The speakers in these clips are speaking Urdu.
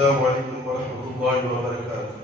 السلام عليكم ورحمة الله وبركاته.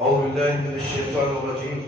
أعوذ بالله من الشيطان الرجيم.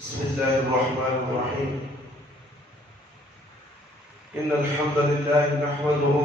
بسم الله الرحمن الرحيم. إن الحمد لله نحمده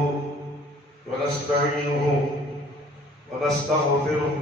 ونستعينه ونستغفره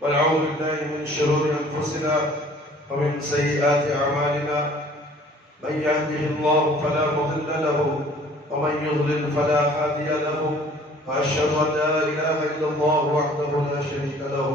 ونعوذ بالله من شرور أنفسنا ومن سيئات أعمالنا. من يهده الله فلا مضل له ومن يضلل فلا هادي له. وأشهد أن لا إله إلا الله وحده لا شريك له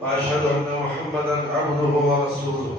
وأشهد أن محمدا عبده ورسوله.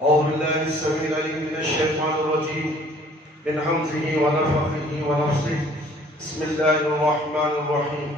أعوذ بالله السميع العليم من الشيطان الرجيم من همزه ونفخه ونفسه. بسم الله الرحمن الرحيم.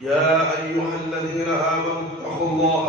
يا أيها الذين آمنوا اتقوا الله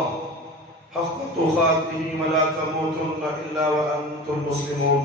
حق تقاته ولا تموتن إلا وأنتم مسلمون.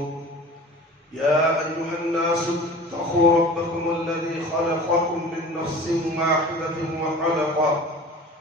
يا أيها الناس اتقوا ربكم الذي خلقكم من نفس واحدة وخلق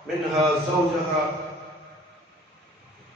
منها زوجها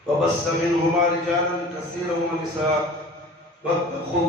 وبث منهما رجالا كثيرا ونساء. واتقوا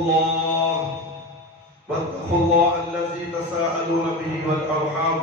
الله الذي تساءلون به والأرحام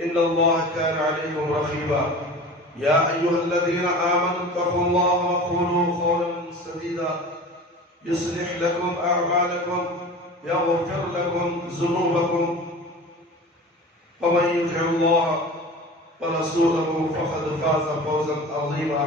إن الله كان عليكم رقيبا. يا أيها الذين آمنوا اتقوا الله وقولوا قولا سديدا يصلح لكم أعمالكم يغفر لكم ذنوبكم ومن يطع الله ورسوله فقد فاز فوزا عظيما.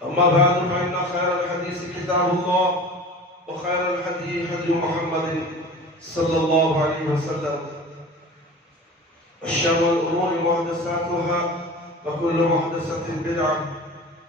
أما بعد فإن خير الحديث كتاب الله وخير الهدي هدي محمد صلى الله عليه وسلم. وشر الأمور محدثاتها وكل محدثة بدعة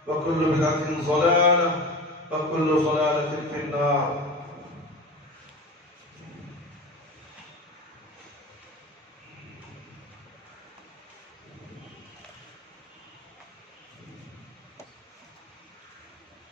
وكل بدعة ضلالة وكل ضلالة في النار.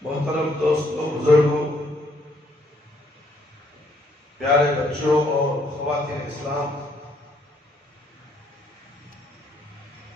محترم دوستوں، بزرگوں، پیارے بچوں اور خواتین اسلام،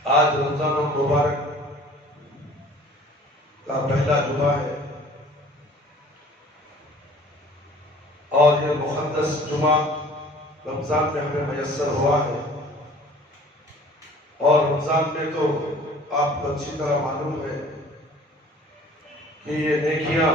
آج رمضان المبارک کا پہلا جمعہ ہے اور یہ مقدس جمعہ رمضان میں ہمیں میسر ہوا ہے. اور رمضان میں تو آپ کو اچھی طرح معلوم ہے کہ یہ نیکیاں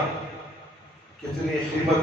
کتنی قیمت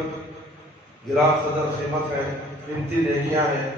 گراں قدر قیمت ہے، قیمتی نیکیاں ہیں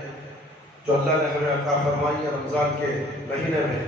جو اللہ نے ہمیں عطا فرمائی ہے رمضان کے مہینے میں،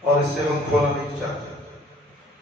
اور اس سے ہم کھونا نہیں چاہتے.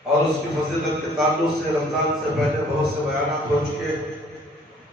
اور اس کی فضیلت کے تعلق سے رمضان سے پہلے بہت سے بیانات ہو چکے.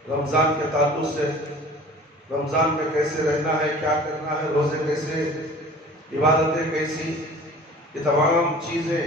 رمضان کے تعلق سے رمضان میں کیسے رہنا ہے، کیا کرنا ہے، روزے کیسے، عبادتیں کیسی، یہ تمام چیزیں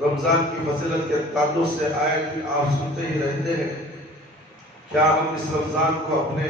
رمضان کی فضیلت کے تعلق سے آئے کہ آپ سنتے ہی رہتے ہیں. کیا ہم اس رمضان کو اپنے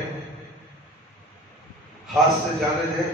ہاتھ سے جانے دیں،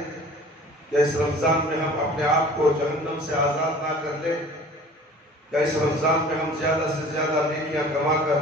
یا اس رمضان میں ہم اپنے آپ کو جہنم سے آزاد نہ کر لیں، یا اس رمضان میں ہم زیادہ سے زیادہ نیکیاں کما کر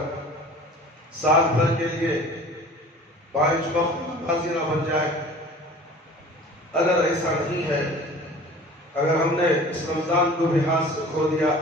سال بھر کے لیے 5 وقت نمازی نہ بن جائے. اگر ایسا نہیں ہے، اگر ہم نے اس رمضان کو بھی ہاتھ سے کھو دیا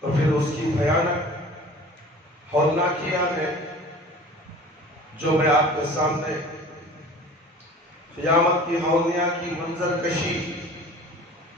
تو پھر اس کی بھیانک ہولناکیاں ہیں جو میں آپ کے سامنے قیامت کی ہولناکیاں کی منظر کشی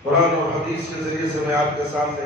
قرآن اور حدیث کے ذریعے سے میں آپ کے سامنے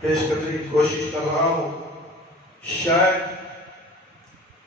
پیش کرنے کی کوشش کر رہا ہوں. شاید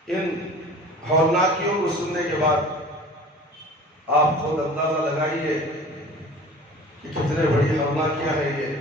ان ہولناکیوں کو سننے کے بعد آپ خود اندازہ لگائیے کہ کتنے بڑی ہولناکیاں ہیں یہ.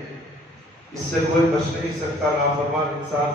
اس سے کوئی بچ نہیں سکتا نافرمان انسان.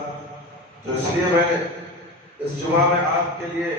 تو اس لیے میں نے اس جمعہ میں آپ کے لیے،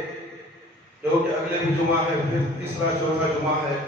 جو کہ اگلے بھی جمعہ ہے، پھر تیسرا چوتھا جمعہ ہے،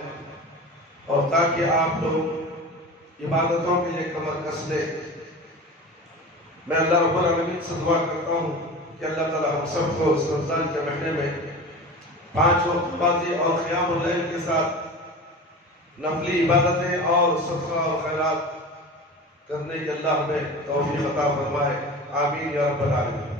اور تاکہ آپ لوگ عبادتوں کے لیے کمر کس لیں، میں اللہ رب العالمین سے دعا کرتا ہوں کہ اللہ تعالی ہم سب کو اس رمضان کے مہینے میں 5 وقت نمازی اور قیام اللیل کے ساتھ نفلی عبادتیں اور صدقہ اور خیرات کرنے کی اللہ ہمیں توفیق عطا فرمائے. آمین یا رب العالمین.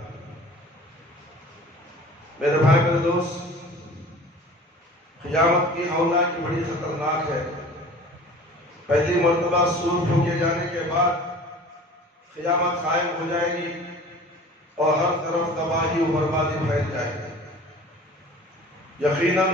میرے بھائی، میرے دوست، قیامت کی ہولناکی بڑی خطرناک ہے. پہلی مرتبہ سور پھونکے جانے کے بعد قیامت قائم ہو جائے گی اور ہر طرف تباہی و بربادی پھیل جائے گی۔ یقیناً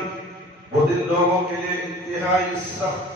وہ دن لوگوں کے لیے انتہائی سخت،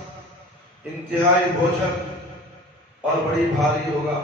انتہائی بوجھل اور بڑی بھاری ہوگا،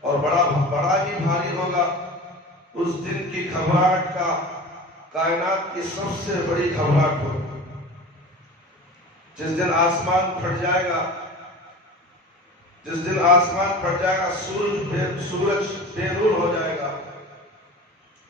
اور بڑا ہی بھاری ہوگا۔ اس دن کی گھبراہٹ کا کائنات کی سب سے بڑی گھبراہٹ ہوگی۔ جس دن آسمان پھٹ جائے گا، جس دن آسمان پھٹ جائے گا، سورج بے نور ہو جائے گا،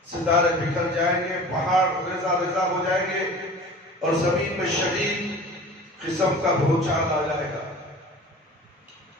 ستارے بکھر جائیں گے، پہاڑ ریزہ ریزہ ہو جائیں گے، اور زمین میں شدید قسم کا بھونچال آ جائے گا۔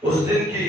اس دن کی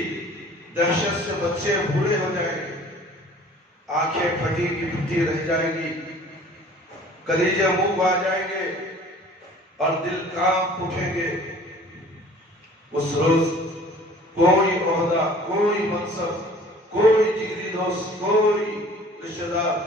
دہشت سے بچے بوڑھے ہو جائیں گے، آنکھیں پھٹی کی پھٹی رہ جائیں گی، کلیجے منہ آ جائیں گے اور دل کانپ اٹھیں گے۔ اس روز کوئی عہدہ، کوئی منصب، کوئی جگری دوست، کوئی رشتہ دار،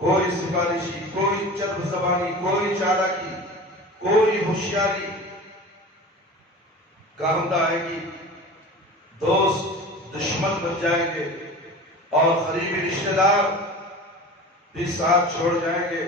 کوئی سفارشی، کوئی چرب زبانی، کوئی چالاکی، کوئی ہوشیاری کام نہ آئے گی۔ دوست دشمن بن جائیں گے اور قریبی رشتہ دار بھی ساتھ چھوڑ جائیں گے۔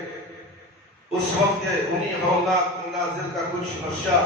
اس وقت انہی ہولناک مناظر کا کچھ نقشہ،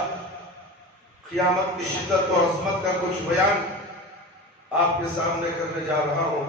قیامت کی شدت اور عظمت کا کچھ بیان آپ کے سامنے کرنے جا رہا ہوں۔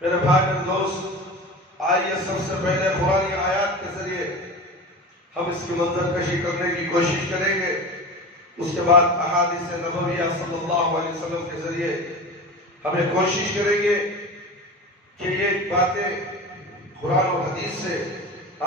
میرے بھائی میرے دوست، آئیے سب سے پہلے قرآنی آیات کے ذریعے ہم اس کی منظر کشی کرنے کی کوشش کریں گے۔ اس کے بعد احادیث نبویہ صلی اللہ علیہ وسلم کے ذریعے ہمیں کوشش کریں گے کہ یہ باتیں قرآن و حدیث سے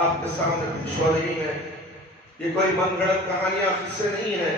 آپ کے سامنے پیش ہو رہی ہیں۔ یہ کوئی من گھڑت کہانیاں، قصے نہیں ہیں،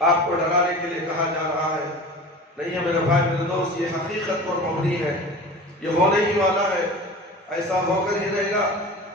آپ کو ڈرانے کے لیے کہا جا رہا ہے، نہیں ہے میرے بھائی میرے دوست، یہ حقیقت پر مبنی ہے، یہ ہونے ہی والا ہے، ایسا ہو کر ہی رہے گا۔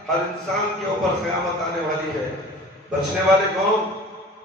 ہر انسان کے اوپر قیامت آنے والی ہے۔ بچنے والے کون؟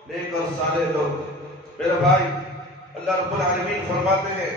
نیک اور صالح لوگ۔ میرے بھائی، اللہ رب العالمین فرماتے ہیں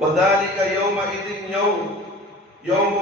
وَذَلِكَ يَوْمَئِذٍ يَوْمٌ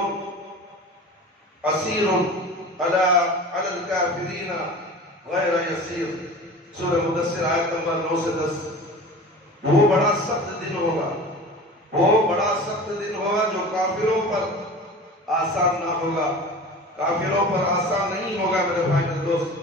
عَسِيرٌ عَلَى الْكَافِرِينَ غَيْرَ يَسِيرٌ۔ سورہ مدثر آیت نمبر 9 سے 10۔ وہ بڑا سخت دن ہوگا، وہ بڑا سخت دن ہوگا جو کافروں پر آسان نہ ہوگا، کافروں پر آسان نہیں ہوگا میرے بھائی میرے دوست۔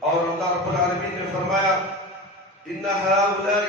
اور اللہ رب العالمین نے فرمایا إِنَّ هَؤُلَاءِ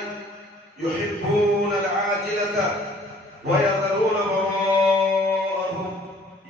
يُحِبُّونَ الْعَاجِلَةَ وَيَذَرُونَ وَرَاءَهُمْ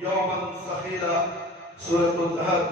يَوْمًا ثَقِيلًا۔ سورۃ الدہر۔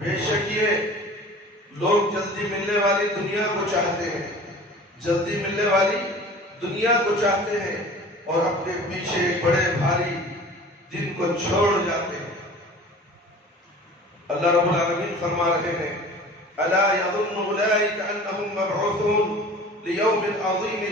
بے شک یہ لوگ جلدی ملنے والی دنیا کو چاہتے ہیں، جلدی ملنے والی دنیا کو چاہتے ہیں، اور اپنے پیچھے ایک بڑے بھاری دن کو چھوڑ جاتے ہیں۔ اللہ رب العالمین فرما رہے ہیں أَلَا يَظُنُّ أُولَئِكَ أَنَّهُمْ مَبْعُوثُونَ لِيَوْمٍ عَظِيمٍ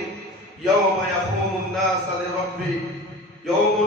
يَوْمَ يَقُومُ النَّاسُ لِرَبِّ يَوْمَ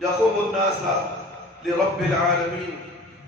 يَقُومُ النَّاسُ لِرَبِّ الْعَالَمِينَ۔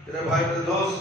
میرے بھائی میرے دوست،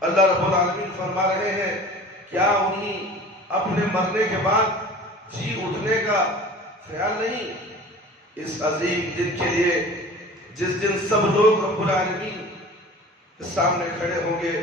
اللہ رب العالمین فرما رہے ہیں کیا انہیں اپنے مرنے کے بعد جی اٹھنے کا خیال نہیں؟ اس عظیم دن کے لیے جس دن سب لوگ رب العالمین کے سامنے کھڑے ہوں گے۔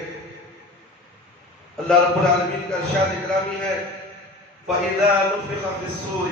اللہ رب العالمین کا ارشاد اکرامی ہے فَإِذَا نُفِخَ فِي الصُّورِ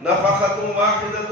نَفَخَةٌ وَاحِدَةٌ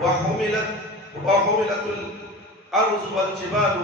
وَحُمِلَتِ الْأَرْضُ وَالْجِبَالُ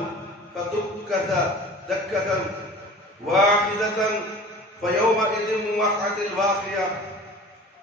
فَدُكَّتَا دَكَّةً وَاحِدَةً فَيَوْمَئِذٍ وَقَعَتِ الْوَاقِعَةُ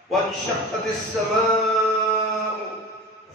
وَانشَقَّتِ السَّمَاءُ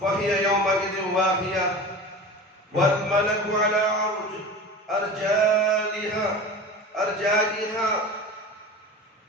فَهِيَ يَوْمَئِذٍ وَاهِيَةٌ وَالْمَلَكُ عَلَى أَرْجَائِهَا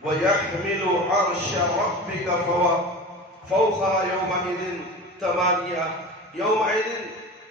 وَيَحْمِلُ عَرْشَ رَبِّكَ فَوْقَهَا يَوْمَئِذٍ ثَمَانِيَةٌ يَوْمَئِذٍ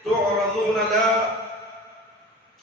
تُعْرَضُونَ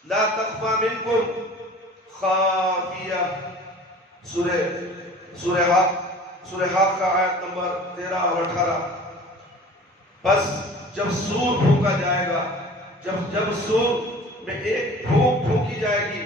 لَا تَخْفَى مِنكُمْ خَافِيَةٌ۔ سورہ حاق کا آیت نمبر 13 اور 18۔ بس جب سور پھونکا جائے گا، جب سور میں ایک پھونک پھونکی جائے گی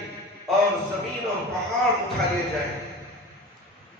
اور زمین اور پہاڑ اٹھا لیے جائیں گے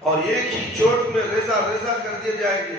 اور ایک ہی چوٹ میں ریزہ ریزہ کر دیے جائیں گے،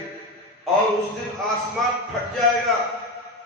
اور اس دن آسمان پھٹ جائے گا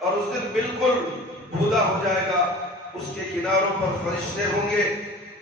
اور اس دن بالکل بھودا ہو جائے گا۔ اس کے کناروں پر فرشتے ہوں گے،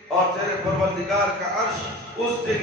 اور تیرے پروردگار کا عرش اس دن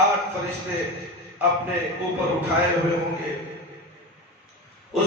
8 فرشتے اپنے اوپر اٹھائے ہوئے ہوں گے۔ اس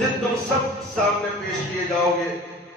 دن تم سب سامنے پیش کیے جاؤ گے،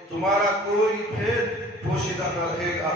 تمہارا کوئی بھید پوشیدہ نہ رہے گا۔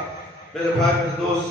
میرے بھائی میرے دوست،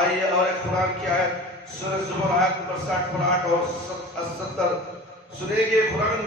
آئیے اور ایک قرآن کی آیت سورہ زمر آیت نمبر 68 اور 70 سنیں گے۔ قرآن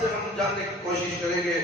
سے ہم جاننے کی کوشش کریں گے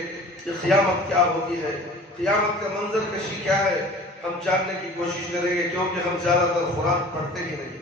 کہ قیامت کیا ہوتی ہے، قیامت کا منظر کشی کیا ہے، ہم جاننے کی کوشش کریں گے، کیونکہ ہم زیادہ تر قرآن پڑھتے ہی نہیں،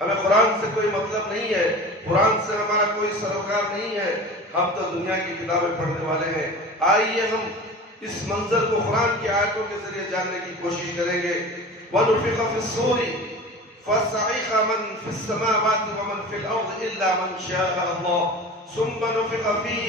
ہمیں قرآن سے کوئی مطلب نہیں ہے، قرآن سے ہمارا کوئی سروکار نہیں ہے، ہم تو دنیا کی کتابیں پڑھنے والے ہیں۔ آئیے ہم اس منظر کو قرآن کی آیتوں کے ذریعے جاننے کی کوشش کریں گے۔ وَنُفِخَ فِي الصُّورِ فَصَعِقَ مَنْ فِي السَّمَاوَاتِ وَمَنْ فِي الْأَرْضِ إِلَّا مَنْ شَاءَ اللَّهُ ثُمَّ نُفِخَ فِيهِ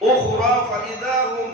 أُخْرَى فَإِذَا هُمْ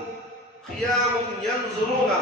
قِيَامٌ يَنْظُرُونَ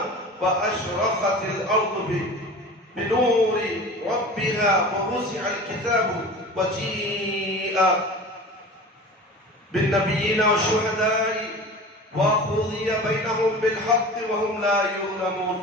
وَأَشْرَقَتِ الْأَرْضُ بِنُورِ رَبِّهَا وَوُزِعَ الْكِتَابُ وَجِيءَ بِالنَّبِيِّينَ وَالشُّهَدَاءِ وَقُضِيَ بَيْنَهُم بِالْحَقِّ وَهُمْ لَا يُظْلَمُونَ۔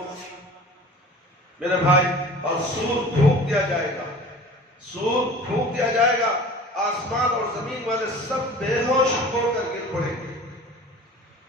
میرے بھائی، اور سور پھونک دیا جائے گا، سور پھونک دیا جائے گا، آسمان اور زمین والے سب بے ہوش ہو کر گر پڑیں گے،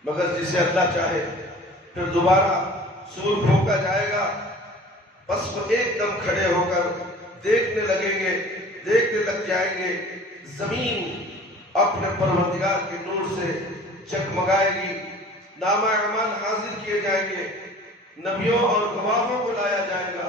مگر جسے اللہ چاہے پھر دوبارہ سور پھونکا جائے گا، بس وہ ایک دم کھڑے ہو کر دیکھنے لگیں گے، دیکھنے لگ جائیں گے۔ زمین اپنے پروردگار کے نور سے جگمگائے گی، نامہ اعمال حاضر کیے جائیں گے، نبیوں اور گواہوں کو لایا جائے گا،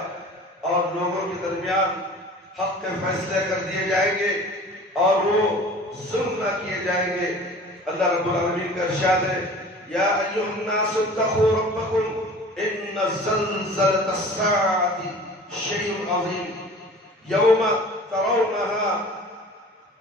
اور لوگوں کے درمیان حق کے فیصلے کر دیے جائیں گے، اور وہ ظلم نہ کیے جائیں گے۔ اللہ رب العالمین کا ارشاد ہے، یا ایھا الناس اتقوا ربکم ان زلزلۃ الساعۃ شیء عظیم یوم ترونها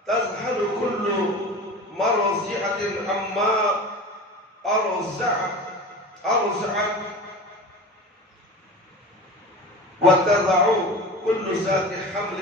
تذهل كل مرضعة عما أرضعت وتضع كل ذات حمل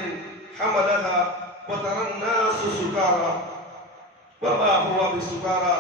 حملها وترى الناس سكارى وما هو بسكارى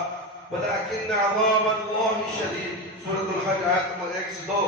ولكن عذاب الله شديد۔ سورۃ الحج آیت نمبر 102۔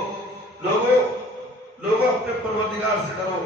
لوگوں اپنے پروردگار سے ڈرو،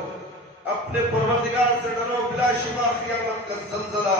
اپنے پروردگار سے ڈرو، بلا شبہ قیامت کا زلزلہ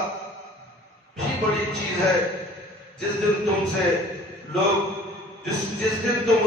بھی بڑی چیز ہے۔ جس دن تم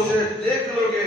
اسے دیکھ لو گے،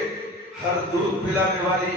ہر دودھ پلانے والی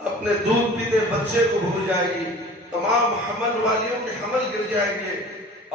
اپنے دودھ پیتے بچے کو بھول جائے گی، تمام حمل والیوں کے حمل گر جائیں گے،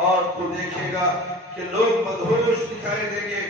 اور تو دیکھے گا کہ لوگ مدہوش دکھائی دیں گے،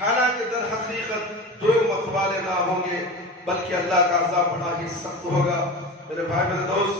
حالانکہ در حقیقت دو متوالے نہ ہوں گے، بلکہ اللہ کا عذاب بڑا ہی سخت ہوگا۔ میرے بھائی میرے دوست،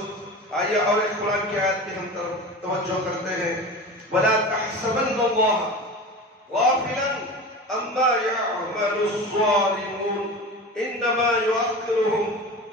آئیے اور ایک قرآن کی آیت کی ہم طرف توجہ کرتے ہیں۔ وَلَا تَحْسَبَنَّ اللَّهَ غَافِلًا عَمَّا يَعْمَلُ الظَّالِمُونَ إِنَّمَا يُؤَخِّرُهُمْ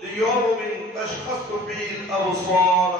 لِيَوْمٍ تَشْخَصُ فِيهِ الْأَبْصَارُ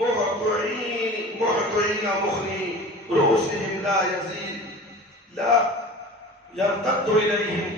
مُهْطِعِينَ مُقْنِعِي رُءُوسِهِمْ لَا يَزِيدُ لَا يَرْتَدُّ إِلَيْهِمْ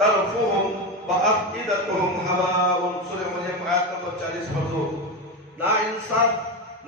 طَرْفُهُمْ وَأَفْئِدَتُهُمْ هَوَاءٌ۔ سورہ مریم آیت نمبر 40 پڑھ دو۔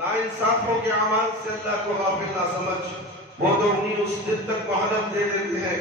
ناانصافوں کے اعمال سے اللہ کو غافل نہ سمجھ، وہ تو انہیں اس دن تک مہلت دے دیتے ہیں،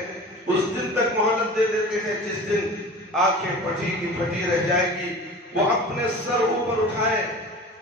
اس دن تک مہلت دے دیتے ہیں جس دن آنکھیں پھٹی کی پھٹی رہ جائیں گی، وہ اپنے سر اوپر اٹھائے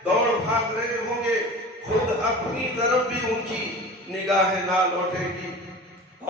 دوڑ بھاگ رہے ہوں گے، خود اپنی طرف بھی ان کی نگاہیں نہ لوٹے گی،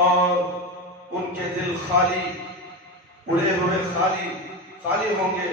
اور ان کے دل خالی اڑے ہوئے خالی ہوں گے۔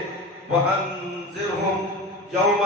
وَأَنذِرْهُمْ يَوْمَ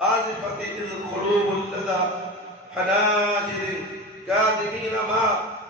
آزِفَةِ إِذْ الْقُلُوبُ لَدَى الْحَنَاجِرِ كَاظِمِينَ مَا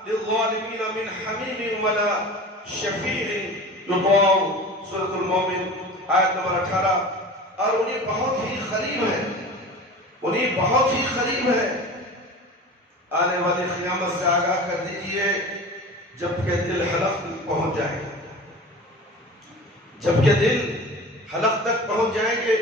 لِلظَّالِمِينَ مِنْ حَمِيمٍ وَلَا شَفِيعٍ يُطَاعُ۔ سورۃ المومن آیت نمبر 18۔ اور انہیں بہت ہی قریب ہے، آنے والی قیامت سے آگاہ کر دیجئے، جبکہ دل حلق پہنچ جائیں گے، جبکہ دل حلق تک پہنچ جائیں گے،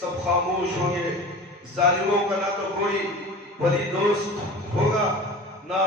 سب خاموش ہوں گے، ظالموں کا نہ تو کوئی ولی دوست ہوگا، نہ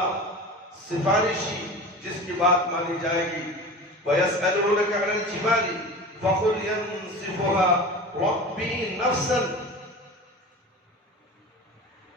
سفارشی جس کی بات مانی جائے گی۔ وَيَسْأَلُونَكَ عَنِ الْجِبَالِ فَقُلْ يَنسِفُهَا رَبِّي نَسْفًا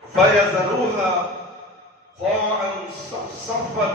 فَيَذَرُوهَا طاعا صفا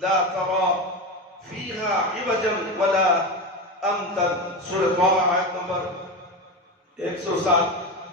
لا ترى فيها عوجا ولا امتا. سورہ طه آیت نمبر 107.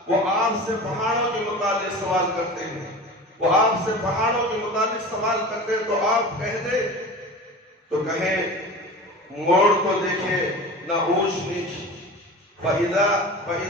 وہ آپ سے پہاڑوں کے متعلق سوال کرتے ہیں، وہ آپ سے پہاڑوں کے متعلق سوال کرتے ہیں، تو آپ کہہ دیں تو کہیں موڑ کو دیکھے نہ اونچ نیچ. فَإِذَا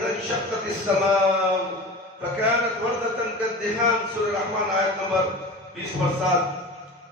انشَقَّتِ السَّمَاءُ فَكَانَتْ وَرْدَةً كَالدِّهَانِ. سورہ رحمان آیت نمبر 20/7.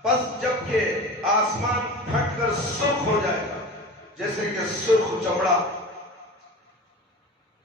پس جب کہ آسمان پھٹ کر سرخ ہو جائے گا جیسے کہ سرخ چمڑا.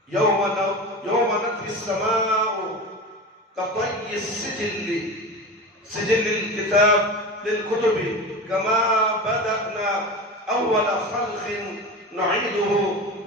یوم نطوی السماء كطي السجل سجل الكتاب للكتب كما بدأنا أول خلق نعيده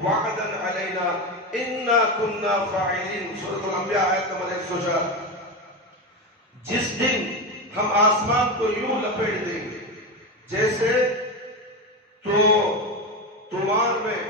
وعدا علينا إنا كنا فاعلين. سورة الانبیاء آیت نمبر 104. جس دن ہم آسمان کو یوں لپیٹ دیں گے جیسے طوفان میں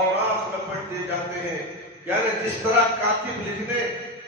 اوراق لپٹ دیے جاتے ہیں، یعنی جس طرح کاتب لکھنے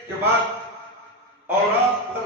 کے بعد اوراق پر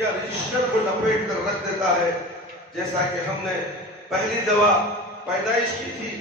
یا رجسٹر کو لپیٹ کر رکھ دیتا ہے، جیسا کہ ہم نے پہلی دفعہ پیدائش کی تھی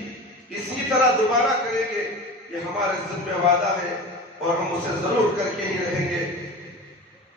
اسی طرح دوبارہ کریں گے. یہ ہمارے ذمہ وعدہ ہے اور ہم اسے ضرور کر کے ہی رہیں گے.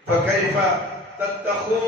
فَكَيْفَ تَتَّقُونَ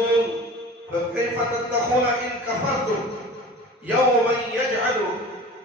إِن كَفَرْتُمْ يَوْمًا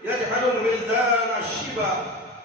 يَجْعَلُ الْوِلْدَانَ شِيبًا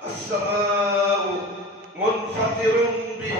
السَّمَاءُ مُنْفَطِرٌ بِهِ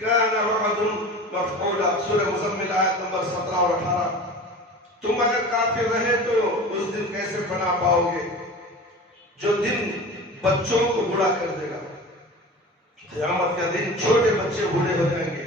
كَانَ وَعْدٌ مَفْعُولًا. سورہ مزمل آیت نمبر 17 اور 18. تم اگر کافر رہے تو اس دن کیسے پناہ پاؤ گے جو دن بچوں کو بوڑھا کر دے گا. قیامت کا دن چھوٹے بچے بوڑھے ہو جائیں گے.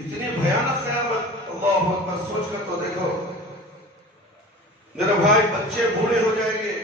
اتنی بھیانک قیامت. اللہ اکبر. سوچ کر تو دیکھو میرے بھائی، بچے بوڑھے ہو جائیں گے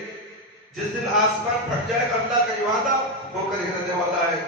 جس دن آسمان پھٹ جائے گا. اللہ کا یہ وعدہ ہو کر ہی رہنے والا ہے.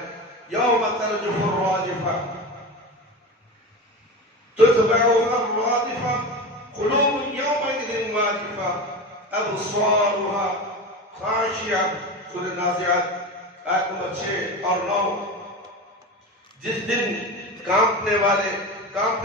یوم ترجف الراجفہ تتبعها الرادفہ قلوب یومئذ واجفہ ابصارها خاشعہ. سورہ نازعات آیت نمبر 6 اور 9. جس دن کانپنے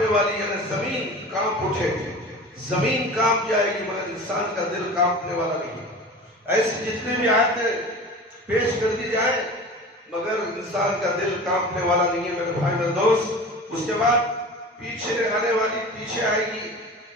والی یعنی زمین کانپ اٹھے. زمین کانپ جائے گی مگر انسان کا دل کانپنے والا نہیں. ایسی جتنی بھی آیتیں پیش کر دی جائیں مگر انسان کا دل کانپنے والا نہیں ہے میرے بھائی میرے دوست. اس کے بعد پیچھے آنے والی پیچھے آئے گی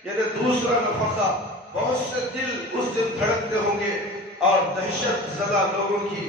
یعنی دوسرا نفخہ. بہت سے دل اس دن دھڑکتے ہوں گے اور دہشت زدہ لوگوں کی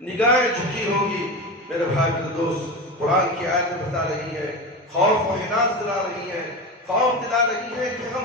نگاہیں جھکی ہوں گی. میرے بھائی میرے دوست، قرآن کی آیتیں بتا رہی ہیں، خوف و ہراس دلا رہی ہیں، خوف دلا رہی ہے کہ ہم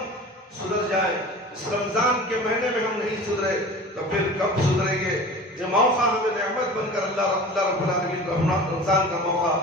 سدھر جائیں. اس رمضان کے مہینے میں ہم نہیں سدھرے تو پھر کب سدھریں گے؟ یہ موقع ہمیں نعمت بن کر اللہ رب العالمین رمضان کا موقع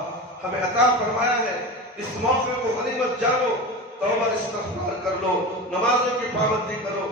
ہمیں عطا فرمایا ہے. اس موقع کو غنیمت جانو، توبہ استغفار کر لو، نمازوں کی پابندی کرو.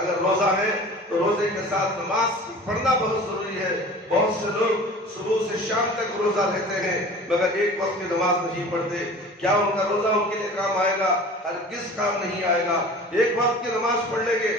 اگر روزہ ہے تو روزے کے ساتھ نماز پڑھنا بہت ضروری ہے. بہت سے لوگ صبح سے شام تک روزہ رہتے ہیں مگر ایک وقت کی نماز نہیں پڑھتے. کیا ان کا روزہ ان کے لیے کام آئے گا؟ ہرگز کام نہیں آئے گا. ایک وقت کی نماز پڑھ لیں گے،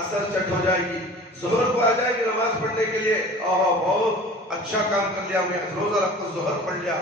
عصر چٹ ہو جائے گی، ظہر کو آ جائے گی نماز پڑھنے کے لیے، بہت اچھا کام کر لیا، میں روزہ رکھ کر ظہر پڑھ لیا.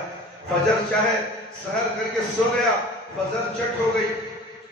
فجر چاہے سحر کر کے سو گیا، فجر چٹ ہو گئی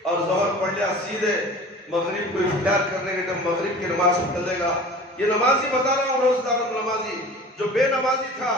اور ظہر پڑھ لیا، سیدھے مغرب کو افطار کرنے کے ٹائم مغرب کی نماز پڑھ لے گا. یہ نمازی بتا رہا ہوں، روزدار نمازی جو بے نمازی تھا،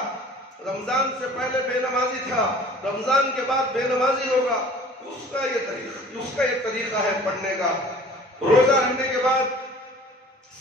رمضان سے پہلے بے نمازی تھا، رمضان کے بعد بے نمازی ہوگا، اس کا یہ طریقہ ہے پڑھنے کا. روزہ رہنے کے بعد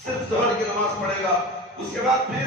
صرف ظہر کی نماز پڑھے گا، اس کے بعد پھر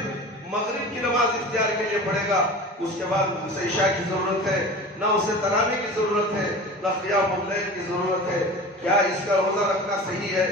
مغرب کی نماز اختیار کے لیے پڑھے گا. اس کے بعد اسے عشاء کی ضرورت ہے، نہ اسے تراویح کی ضرورت ہے، نہ قیام اللیل کی ضرورت ہے. کیا اس کا روزہ رکھنا صحیح ہے؟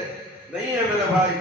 نہیں ہے میرے بھائی.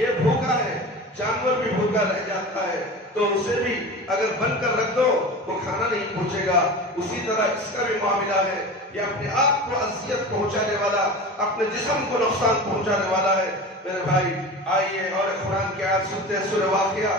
یہ بھوکا ہے، جانور بھی بھوکا رہ جاتا ہے تو اسے بھی اگر بن کر رکھ دو وہ کھانا نہیں پہنچے گا. اسی طرح اس کا بھی معاملہ ہے. یہ اپنے آپ کو اذیت پہنچانے والا، اپنے جسم کو نقصان پہنچانے والا ہے میرے بھائی. آئیے اور قرآن کی آیت سنتے ہیں، سورہ واقعہ.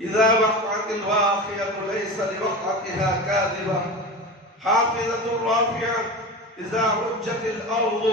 اذا وقعت الواقعة ليس لوقعتها كاذبة حافظة رافعة اذا رجت الارض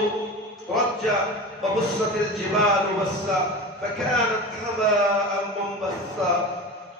رجا وبست الجبال بسا فكانت هباء منبثا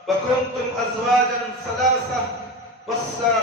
وكنتم ازواجا ثلاثة بسا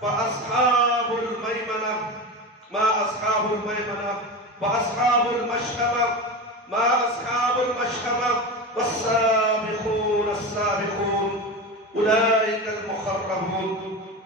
فاصحاب الميمنة ما أصحاب الميمنة وأصحاب المشأمة ما أصحاب المشأمة والسابقون السابقون أولئك المقربون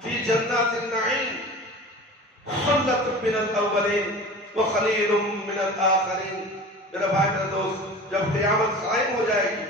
في جنات النعيم ثلة من الأولين وقلیل من الآخرین۔ میرا بھائی میرا دوست، جب قیامت قائم ہو جائے گی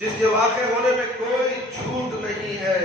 جس کے واقع ہونے میں کوئی جھوٹ نہیں ہے،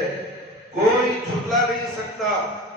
کوئی جھٹلا نہیں سکتا،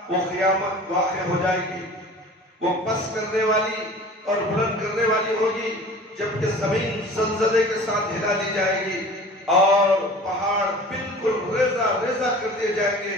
وہ قیامت واقع ہو جائے گی، وہ پس کرنے والی اور بلند کرنے والی ہوگی، جبکہ زمین زلزلے کے ساتھ ہلا دی جائے گی اور پہاڑ بالکل ریزہ ریزہ کر دیے جائیں گے،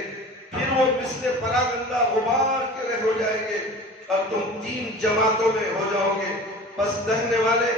پھر وہ مثل پراگندہ غبار کے رہ ہو جائیں گے اور تم 3 جماعتوں میں ہو جاؤ گے۔ بس دہنے والے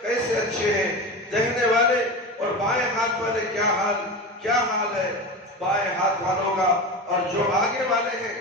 کیسے اچھے ہیں، دہنے والے اور بائیں ہاتھ والے کیا حال ہے بائیں ہاتھ والوں کا، اور جو آگے والے ہیں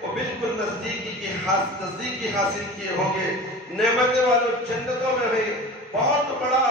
وہ بالکل نزدیکی حاصل کیے ہوں گے۔ نعمتیں والوں جنتوں میں ہیں، بہت بڑا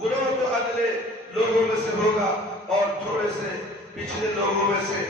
گروہ تو اگلے لوگوں میں سے ہوگا اور تھوڑے سے پچھلے لوگوں میں سے۔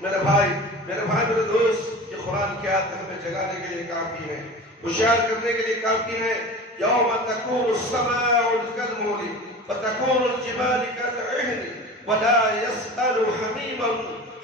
میرے بھائی میرے دوست، یہ قرآن کی آیت ہمیں جگانے کے لیے کافی ہے، ہوشیار کرنے کے لیے کافی ہے۔ یوم تکون السماء کالمہل وتکون الجبال کالعہن ولا يسأل حمیم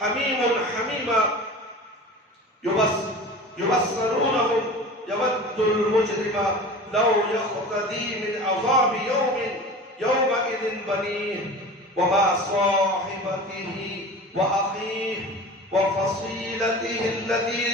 حمیما یبصرونہم یود المجرم لو یفتدی من عذاب یومئذ بنیہ وما صاحبته وأخيه وفصيلته التي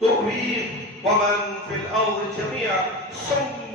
تؤويه ومن في الأرض جميعا ثم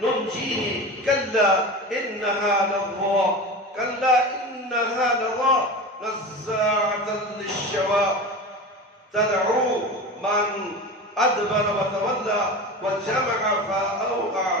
ننجيه كلا إنها لظى نزاعة للشوى تدعو من أدبر وتولى وجمع فأوعى۔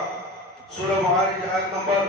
سورہ معارج آیت نمبر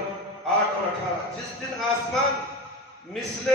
8 اور 18۔ جس دن آسمان مثل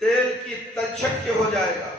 تیل کی تلچھٹ کے ہو جائے گا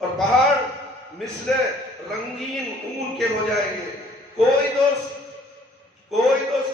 اور پہاڑ مثل رنگین اون کے ہو جائیں گے، کوئی دوست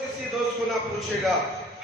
کسی دوست کو نہ پوچھے گا،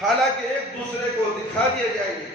حالانکہ ایک دوسرے کو دکھا دیے جائیں گے۔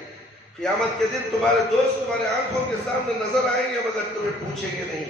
قیامت کے دن تمہارے دوست تمہارے آنکھوں کے سامنے نظر آئیں گے مگر تمہیں پوچھیں گے نہیں،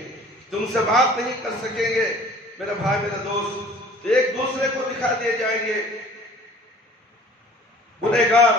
تم سے بات نہیں کر سکیں گے۔ میرا بھائی میرا دوست، ایک دوسرے کو دکھا دیے جائیں گے۔ گنہگار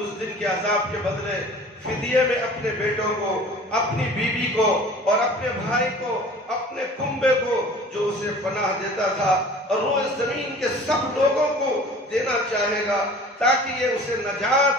اس دن کے عذاب کے بدلے فدیے میں اپنے بیٹوں کو، اپنی بیوی کو اور اپنے بھائی کو، اپنے کنبے کو جو اسے پناہ دیتا تھا اور وہ اس زمین کے سب لوگوں کو دینا چاہے گا تاکہ یہ اسے نجات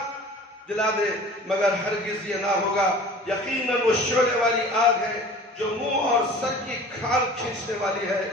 دلا دے، مگر ہرگز یہ نہ ہوگا۔ یقیناً وہ شعلے والی آگ ہے جو منہ اور سر کی کھال کھینچنے والی ہے،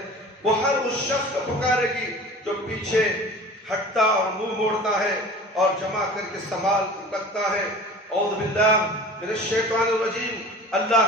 وہ ہر اس شخص کو پکارے گی جو پیچھے ہٹتا اور منہ موڑتا ہے اور جمع کر کے سنبھال رکھتا ہے۔ اعوذ باللہ من الشیطان الرجیم۔ اللہ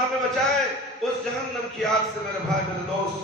ہمیں بچائے اس جہنم کی آگ سے۔ میرے بھائی میرے دوست،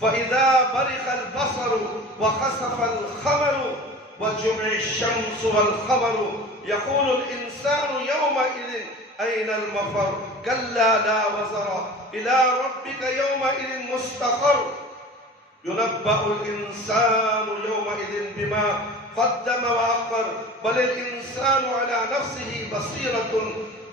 فَإِذَا بَرِقَ الْبَصَرُ وَخَسَفَ الْقَمَرُ وَجُمِعَ الشَّمْسُ وَالْقَمَرُ يَقُولُ الْإِنسَانُ يَوْمَئِذٍ أَيْنَ الْمَفَرُّ كَلَّا لَا وَزَرَ إِلَى رَبِّكَ يَوْمَئِذٍ مُسْتَقَرٌّ يُنَبَّأُ الْإِنسَانُ يَوْمَئِذٍ بِمَا قدم وأخر بل الإنسان على نفسه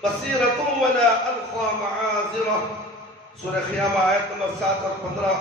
بصيرة ولا ألقى معاذرة۔ سورہ قیامہ آیت نمبر 7 اور 15۔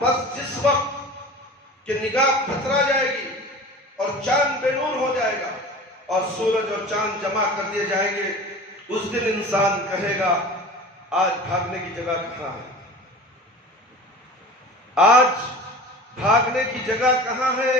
بس جس وقت کہ نگاہ پھترا جائے گی اور چاند بے نور ہو جائے گا اور سورج اور چاند جمع کر دیے جائیں گے، اس دن انسان کہے گا آج بھاگنے کی جگہ کہاں ہے؟ آج بھاگنے کی جگہ کہاں ہے؟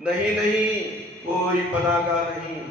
نہیں، کوئی پناہ گاہ نہیں،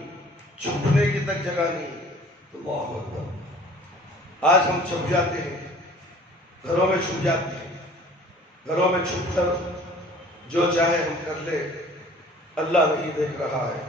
چھپنے کی تک جگہ نہیں۔ اللہ اکبر۔ آج ہم چھپ جاتے ہیں، گھروں میں چھپ جاتے ہیں، گھروں میں چھپ کر جو چاہے ہم کر لے، اللہ نہیں دیکھ رہا ہے،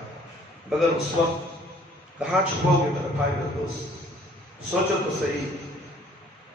مگر اس وقت کہاں چھپو گے میرے بھائی میرے دوست؟ سوچو تو صحیح۔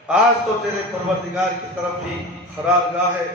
آج تو تیرے پروردگار کی طرف ہی قرار گاہ ہے۔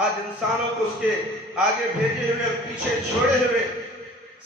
آج انسانوں کو اس کے آگے بھیجے ہوئے پیچھے چھوڑے ہوئے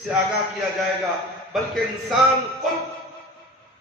سے آگاہ کیا جائے گا، بلکہ انسان خود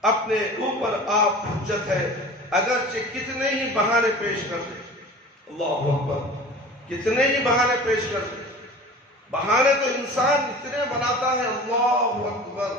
اپنے اوپر آپ حجت ہے، اگرچہ کتنے ہی بہانے پیش کر دے۔ اللہ اکبر، کتنے ہی بہانے پیش کر دے، بہانے تو انسان اتنے بناتا ہے، اللہ اکبر،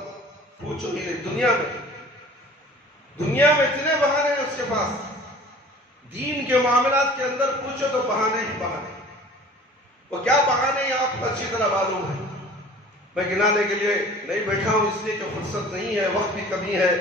پوچھو ہی نہیں۔ دنیا میں اتنے بہانے ہیں اس کے پاس، دین کے معاملات کے اندر پوچھو تو بہانے ہی بہانے۔ وہ کیا بہانے ہیں آپ کو اچھی طرح معلوم ہے، میں گنانے کے لیے نہیں بیٹھا ہوں، اس لیے کہ فرصت نہیں ہے، وقت بھی کمی ہے۔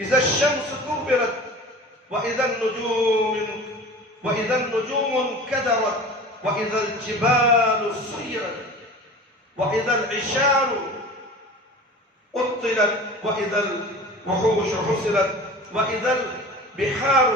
اذا الشمس كورت واذا النجوم انكدرت واذا الجبال سيرت واذا العشار عطلت واذا الوحوش حصرت واذا البحار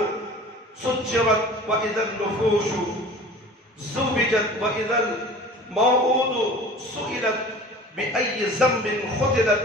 سجرت واذا النفوس زوجت واذا الموءودة سئلت بأي ذنب قتلت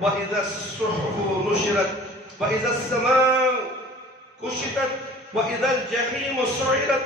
واذا الصحف نشرت واذا السماء كشطت واذا الجحيم سعرت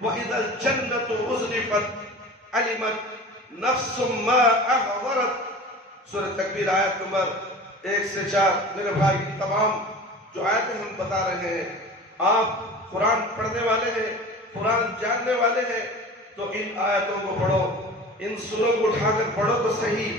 واذا الجنة أزلفت علمت نفس ما احضرت۔ سورہ تکویر آیت نمبر 1 سے 4۔ میرے بھائی، تمام جو آیتیں ہم بتا رہے ہیں، آپ قرآن پڑھنے والے ہیں، قرآن جاننے والے ہیں، تو ان آیتوں کو پڑھو، ان سوروں کو اٹھا کر پڑھو تو صحیح۔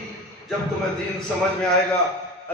جب تمہیں دین سمجھ میں آئے گا،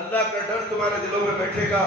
اللہ کا ڈر تمہارے دلوں میں بیٹھے گا۔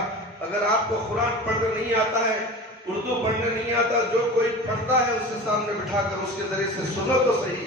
اگر آپ کو قرآن پڑھنے نہیں آتا ہے، اردو پڑھنے نہیں آتا، جو کوئی پڑھتا ہے اسے سامنے بٹھا کر اس کے ذریعے سے سنو تو صحیح،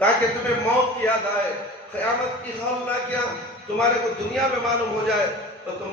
تاکہ تمہیں موت کی یاد آئے، قیامت کی ہولناکیاں کیا تمہارے کو دنیا میں معلوم ہو جائے، تو تم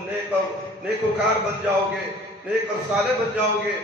نیکوکار بن جاؤ گے، نیک اور صالح بن جاؤ گے،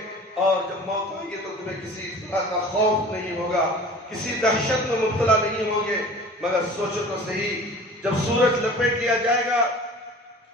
اور جب موت ہوگی تو تمہیں کسی طرح کا خوف نہیں ہوگا، کسی دہشت میں مبتلا نہیں ہوگے۔ مگر سوچو تو صحیح، جب سورج لپیٹ لیا جائے گا،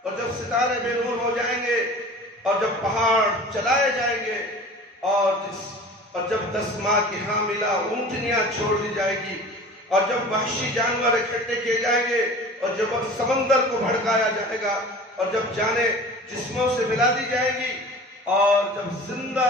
اور جب ستارے بے نور ہو جائیں گے، اور جب پہاڑ چلائے جائیں گے، اور جب 10 ماہ کی حاملہ اونٹنیاں چھوڑ دی جائے گی، اور جب وحشی جانور اکٹھے کیے جائیں گے، اور جب سمندر کو بھڑکایا جائے گا، اور جب جانیں جسموں سے ملا دی جائیں گی، اور جب زندہ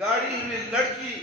گاڑی ہوئی لڑکی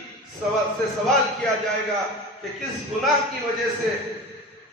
سے سوال کیا جائے گا کہ کس گناہ کی وجہ سے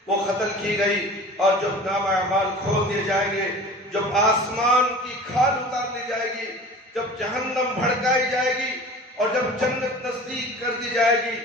وہ قتل کی گئی، اور جب نامہ اعمال کھول دیے جائیں گے، جب آسمان کی کھال اتار لی جائے گی، جب جہنم بھڑکائی جائے گی، اور جب جنت نزدیک کر دی جائے گی،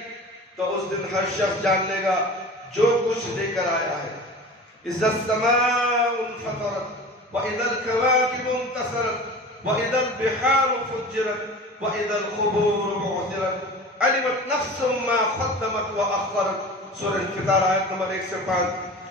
تو اس دن ہر شخص جان لے گا جو کچھ لے کر آیا ہے۔ اذا السماء انفطرت واذا الكواكب انتصرت واذا البحار فجرت واذا القبور بعثرت علمت نفس ما قدمت واخرت۔ سورہ انفطار آیت نمبر 1 سے 5۔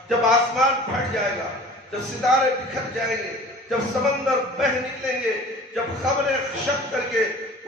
جب آسمان پھٹ جائے گا، جب ستارے بکھر جائیں گے، جب سمندر بہہ نکلیں گے، جب خبریں خشک کر کے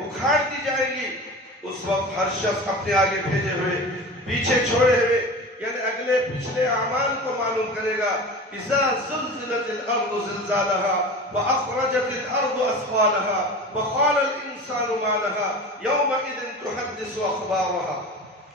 اکھاڑ دی جائیں گی، اس وقت ہر شخص اپنے آگے بھیجے ہوئے، پیچھے چھوڑے ہوئے، یعنی اگلے پچھلے اعمال کو معلوم کرے گا۔ اذا زلزلت الارض زلزالها واخرجت الارض اثقالها وقال الانسان ما لها يومئذ تحدث اخبارها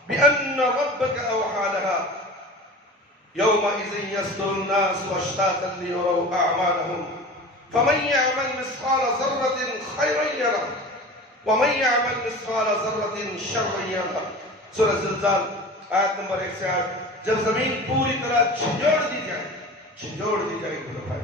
بان ربك اوحى لها يومئذ يصدر الناس اشتاتا ليروا اعمالهم فمن يعمل مثقال ذرة خيرا يره ومن يعمل مثقال ذرة شرا يره۔ سورہ زلزال آیت نمبر 1 سے 8۔ جب زمین پوری طرح جھنجھوڑ دی جائے میرے بھائی،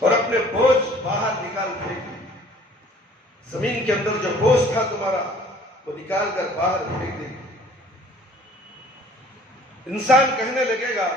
اور اپنے بوجھ باہر نکال پھینک، زمین کے اندر جو بوجھ تھا تمہارا وہ نکال کر باہر پھینک دے، انسان کہنے لگے گا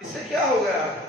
اسے کیا ہو گیا ہے؟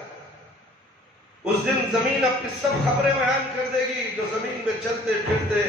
اس دن زمین اپنی سب خبریں بیان کر دے گی جو زمین میں چلتے پھرتے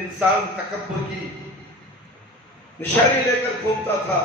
انسان تکبر کی نشانی لے کر گھومتا تھا،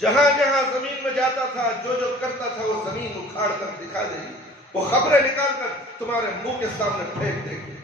جہاں جہاں زمین میں جاتا تھا، جو جو کرتا تھا وہ زمین اکھاڑ کر دکھا دے گی، وہ خبریں نکال کر تمہارے منہ کے سامنے پھینک دے گی۔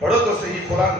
پڑھو تو صحیح قرآن۔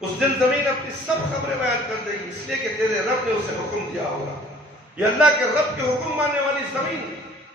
اس دن زمین اپنی سب خبریں بیان کر دے گی، اس لیے کہ تیرے رب نے اسے حکم دیا ہوگا۔ یہ اللہ کے رب کے حکم ماننے والی زمین،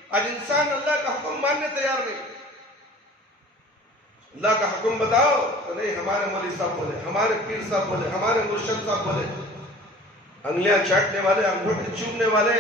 آج انسان اللہ کا حکم ماننے تیار نہیں۔ اللہ کا حکم بتاؤ تو نہیں، ہمارے مولوی صاحب بولے، ہمارے پیر صاحب بولے، ہمارے مرشد صاحب بولے، انگلیاں چاٹنے والے، انگوٹھے چومنے والے،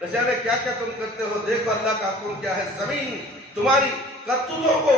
نہ جانے کیا کیا تم کرتے ہو۔ دیکھو اللہ کا حکم کیا ہے۔ زمین تمہاری کرتوتوں کو،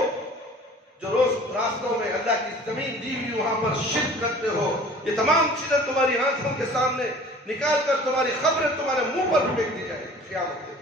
جو روز راستوں میں اللہ کی زمین دی ہوئی وہاں پر شرک کرتے ہو، یہ تمام چیزیں تمہاری آنکھوں کے سامنے نکال کر تمہاری خبریں تمہارے منہ پر پھینک دی جائے گی قیامت کے۔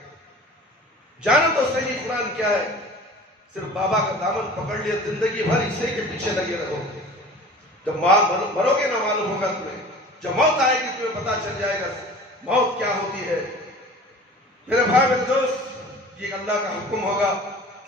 جانو تو صحیح قرآن کیا ہے۔ صرف بابا کا دامن پکڑ لیا، زندگی بھر اسی کے پیچھے لگے رہو، جب مرو گے نہ معلوم ہوگا تمہیں۔ جب موت آئے گی تمہیں پتا چل جائے گا موت کیا ہوتی ہے۔ میرے بھائی میرے دوست، یہ اللہ کا حکم ہوگا،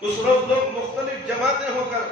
اس روز لوگ مختلف جماعتیں ہو کر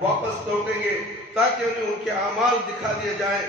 واپس لوٹیں گے تاکہ انہیں ان کے اعمال دکھا دیے جائیں۔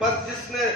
بس جس نے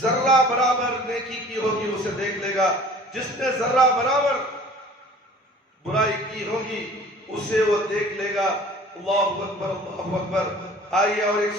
ذرہ برابر نیکی کی ہوگی اسے دیکھ لے گا، جس نے ذرہ برابر برائی کی ہوگی اسے وہ دیکھ لے گا۔ اللہ اکبر اللہ اکبر۔ آئیے اور ایک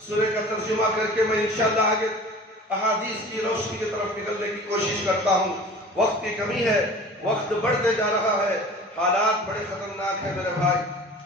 سورہ کا ترجمہ کر کے میں انشاءاللہ آگے احادیث کی روشنی کی طرف نکلنے کی کوشش کرتا ہوں۔ وقت کی کمی ہے، وقت بڑھتے جا رہا ہے، حالات بڑے خطرناک ہیں میرے بھائی۔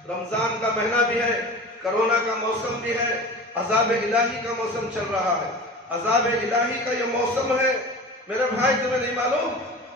رمضان کا مہینہ بھی ہے، کرونا کا موسم بھی ہے، عذاب الہی کا موسم چل رہا ہے۔ عذاب الہی کا یہ موسم ہے میرے بھائی، تمہیں نہیں معلوم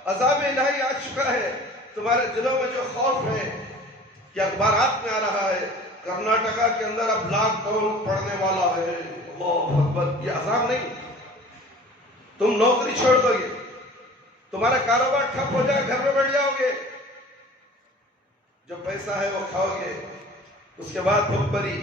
عذاب الہی آ چکا ہے۔ تمہارے دلوں میں جو خوف ہے یہ اخبارات میں آ رہا ہے، کرناٹکا کے اندر اب لاک ڈاؤن پڑنے والا ہے۔ اللہ اکبر۔ یہ عذاب نہیں، تم نوکری چھوڑ دو گے، تمہارا کاروبار ٹھپ ہو جائے، گھر میں بیٹھ جاؤ گے، جو پیسہ ہے وہ کھاؤ گے، اس کے بعد بھوک بری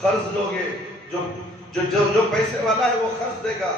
قرض لو گے، جو پیسے والا ہے وہ قرض دے گا،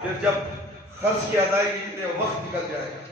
پھر جب قرض کی ادائیگی کے لیے وقت نکل جائے گا۔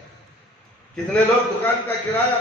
کتنے لوگ دکان کا کرایہ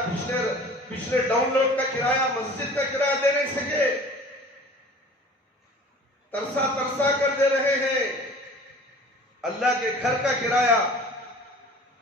پچھلے ڈاؤن لوڈ کا کرایہ، مسجد کا کرایہ دے نہیں سکے، ترسا کر دے رہے ہیں۔ اللہ کے گھر کا کرایہ،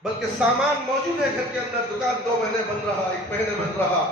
بلکہ سامان موجود ہے گھر کے اندر، دکان 2 مہینے بن رہا، 1 مہینے بن رہا،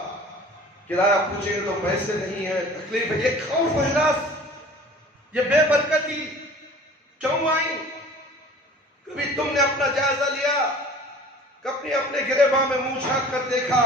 کرایہ پوچھیں گے تو پیسے نہیں ہے، تکلیف ہے۔ یہ خوف و ہراس، یہ بے برکتی کیوں آئی؟ کبھی تم نے اپنا جائزہ لیا؟ کبھی اپنے گریباں میں منہ جھانک کر دیکھا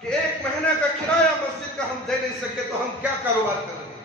کہ 1 مہینے کا کرایہ مسجد کا ہم دے نہیں سکے تو ہم کیا کاروبار کریں گے؟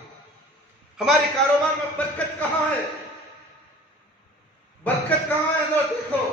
ہماری کاروبار میں برکت کہاں ہے؟ برکت کہاں ہے؟ ذرا دیکھو،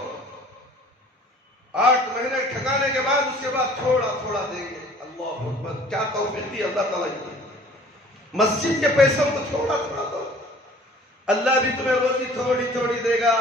8 مہینے ٹھکانے کے بعد اس کے بعد تھوڑا تھوڑا دیں گے۔ اللہ اکبر، کیا توفیق دی اللہ تعالیٰ کی۔ مسجد کے پیسوں کو تھوڑا تھوڑا دو، اللہ بھی تمہیں روزی تھوڑی تھوڑی دے گا۔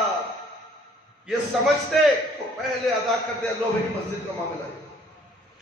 یہ سمجھتے تو پہلے ادا کر دے، اللہ بھی مسجد کا معاملہ ہے،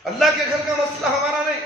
اللہ کے گھر کا مسئلہ ہمارا نہیں۔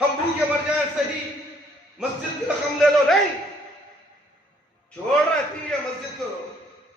ہم بھوکے مر جائیں صحیح، مسجد کی رقم لے لو، نہیں، چھوڑ رہتی ہے مسجد کو،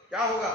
کیا ہوگا؟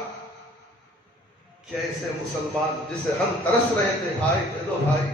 کیسے مسلمان جسے ہم ترس رہے تھے، بھائی دے دو بھائی،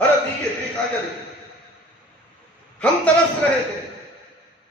ارے دیکھیے آ جائے، ہم ترس رہے تھے،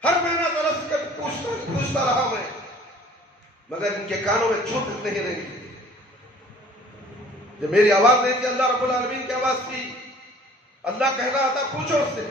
ہر مہینہ ترس کر پوچھتا رہا میں، مگر ان کے کانوں میں چوٹ نہیں رہی۔ جب میری آواز نہیں تھی، اللہ رب العالمین کی آواز تھی، اللہ کہہ رہا تھا پوچھو اس سے۔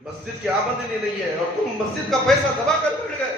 مسجد کی آمدنی نہیں ہے اور تم مسجد کا پیسہ دبا کر بیٹھ گئے۔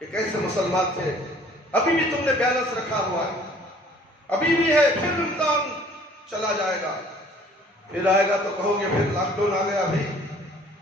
یہ کیسے مسلمان تھے؟ ابھی بھی تم نے بیلنس رکھا ہوا ہے، ابھی بھی ہے، پھر رمضان چلا جائے گا، پھر آئے گا تو کہو گے پھر لاک ڈاؤن آ گیا، بھائی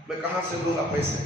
میں کہاں سے دوں گا پیسے؟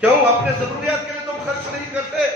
کیوں اپنے ضروریات کے لیے تم خرچ نہیں کرتے؟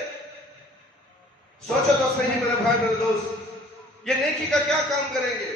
سوچو تو صحیح میرے بھائی میرے دوست، یہ نیکی کا کیا کام کریں گے؟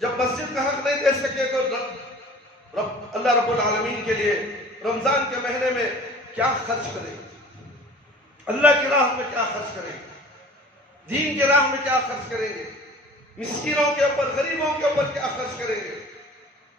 جب مسجد کا حق نہیں دے سکے تو اللہ رب العالمین کے لیے رمضان کے مہینے میں کیا خرچ کریں گے؟ اللہ کی راہ میں کیا خرچ کریں گے؟ دین کی راہ میں کیا خرچ کریں گے؟ مسکینوں کے اوپر، غریبوں کے اوپر کیا خرچ کریں گے؟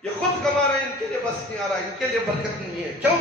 یہ خود کما رہے ہیں، ان کے لیے بس نہیں آ رہا، ان کے لیے برکت نہیں ہے، کیوں؟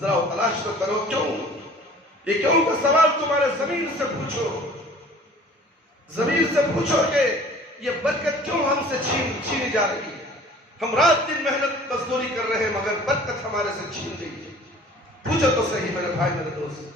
ذرا وہ تلاش تو کرو، کیوں؟ یہ کیوں کا سوال تمہارے ضمیر سے پوچھو، ضمیر سے پوچھو کہ یہ برکت کیوں ہم سے چھینی جا رہی ہے؟ ہم رات دن محنت مزدوری کر رہے ہیں مگر برکت ہمارے سے چھین گئی ہے۔ پوچھو تو صحیح میرے بھائی میرے دوست۔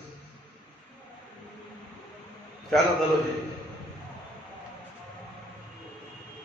کیا نہ دلو جی،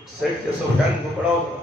سیٹ کے فین کو پڑاؤ گا،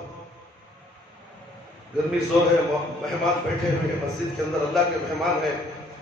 گرمی زور ہے، مہمان بیٹھے ہوئے ہیں مسجد کے اندر، اللہ کے مہمان ہیں،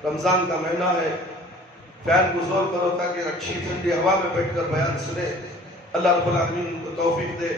رمضان کا مہینہ ہے، فین کو زور کرو تاکہ اچھی ٹھنڈی ہوا میں بیٹھ کر بیان سنے۔ اللہ رب العالمین ان کو توفیق دے،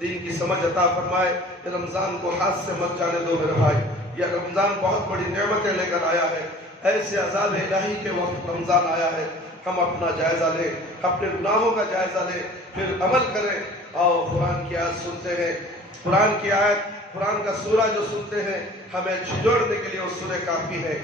دین کی سمجھ عطا فرمائے۔ یہ رمضان کو ہاتھ سے مت جانے دو میرے بھائی، یہ رمضان بہت بڑی نعمتیں لے کر آیا ہے۔ ایسے عذاب الہی کے وقت رمضان آیا ہے، ہم اپنا جائزہ لیں، اپنے گناہوں کا جائزہ لیں، پھر عمل کریں۔ آؤ قرآن کی آیت سنتے ہیں، قرآن کی آیت، قرآن کا سورہ جو سنتے ہیں ہمیں جھنجھوڑنے کے لیے وہ سورہ کافی ہے۔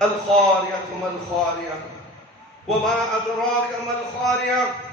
القاریۃ ما القاریۃ وما ادراک ما القاریۃ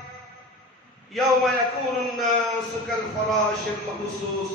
یوم یکون الناس کالفراش المبثوث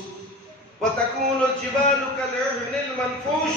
وتکون الجبال کالعہن المنفوش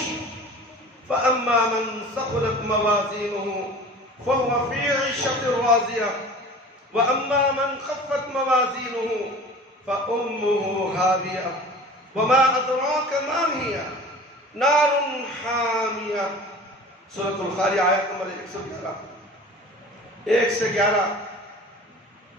فأما من ثقلت موازینہ فهو في عيشة راضية وأما من خفت موازینہ فأمه هاوية وما أدراك ما هي نار حامية. سورۃ القاریہ آیت نمبر 111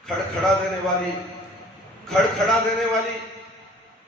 کھڑکھڑا دینے والی. کھڑکھڑا دینے والی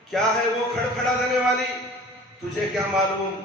کیا ہے؟ وہ کھڑکھڑا دینے والی تجھے کیا معلوم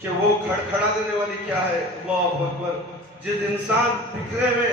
کہ وہ کھڑکھڑا دینے والی کیا ہے؟ اللہ اکبر. جس انسان بکھرے ہوئے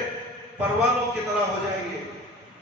پروانوں کی طرح ہو جائیں گے،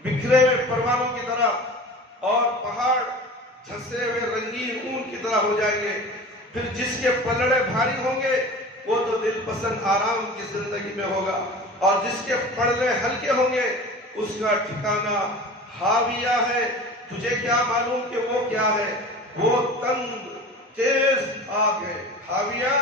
بکھرے ہوئے پروانوں کی طرح، اور پہاڑ جھنسے ہوئے رنگین اون کی طرح ہو جائیں گے. پھر جس کے پلڑے بھاری ہوں گے وہ تو دل پسند آرام کی زندگی میں ہوگا، اور جس کے پلڑے ہلکے ہوں گے اس کا ٹھکانہ ہاویہ ہے. تجھے کیا معلوم کہ وہ کیا ہے؟ وہ تنگ تیز آگ ہے. ہاویہ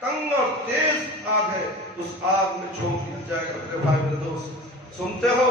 تنگ اور تیز آگ ہے، اس آگ میں جھونک دیا جائے گا. میرے بھائی میرے دوست سنتے ہو؟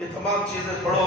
یہ تمام چیزیں پڑھو،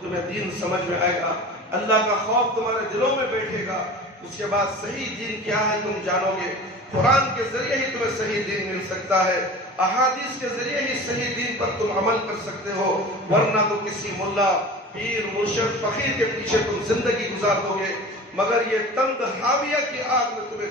تمہیں دین سمجھ میں آئے گا، اللہ کا خوف تمہارے دلوں میں بیٹھے گا. اس کے بعد صحیح دین کیا ہے تم جانو گے. قرآن کے ذریعے ہی تمہیں صحیح دین مل سکتا ہے، احادیث کے ذریعے ہی صحیح دین پر تم عمل کر سکتے ہو، ورنہ تو کسی ملا پیر مرشد فقیر کے پیچھے تم زندگی گزار دو گے. مگر یہ تند ہاویہ کی آگ میں تمہیں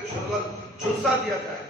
جھلسا دیا جائے.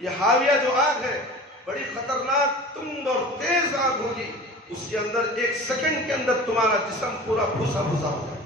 یہ ہاویہ جو آگ ہے بڑی خطرناک تند اور تیز آگ ہوگی. اس کے اندر ایک سیکنڈ کے اندر تمہارا جسم پورا بھوسا بھوسا ہو جائے،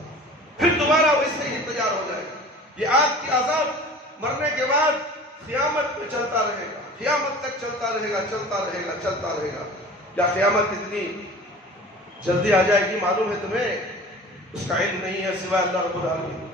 پھر دوبارہ ویسے ہی تیار ہو جائے. یہ آگ کی عذاب مرنے کے بعد قیامت میں چلتا رہے گا، قیامت تک چلتا رہے گا، چلتا رہے گا، چلتا رہے گا. کیا قیامت اتنی جلدی آ جائے گی معلوم ہے تمہیں؟ اس کا علم نہیں ہے سوائے اللہ رب العالمین.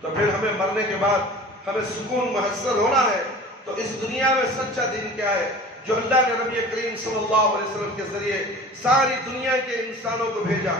تو پھر ہمیں مرنے کے بعد ہمیں سکون محصل ہونا ہے. تو اس دنیا میں سچا دین کیا ہے جو اللہ نے نبی کریم صلی اللہ علیہ وسلم کے ذریعے ساری دنیا کے انسانوں کو بھیجا؟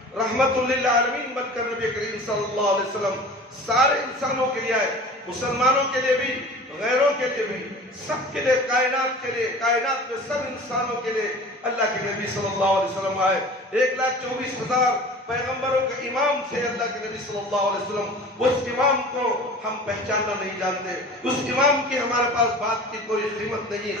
رحمت للعالمین بن کر نبی کریم صلی اللہ علیہ وسلم سارے انسانوں کے لیے آئے، مسلمانوں کے لیے بھی، غیروں کے لیے بھی، سب کے لیے، کائنات کے لیے، کائنات میں سب انسانوں کے لیے اللہ کے نبی صلی اللہ علیہ وسلم آئے. 1,24,000 پیغمبروں کے امام تھے اللہ کے نبی صلی اللہ علیہ وسلم. اس امام کو ہم پہچاننا نہیں جانتے، اس امام کی ہمارے پاس بات کی کوئی قیمت نہیں،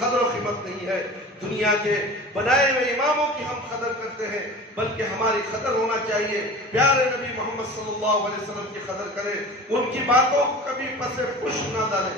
قدر و قیمت نہیں ہے. دنیا کے بنائے ہوئے اماموں کی ہم قدر کرتے ہیں، بلکہ ہماری قدر ہونا چاہیے پیارے نبی محمد صلی اللہ علیہ وسلم کی قدر کریں. ان کی باتوں کو کبھی پس پش نہ ڈالیں.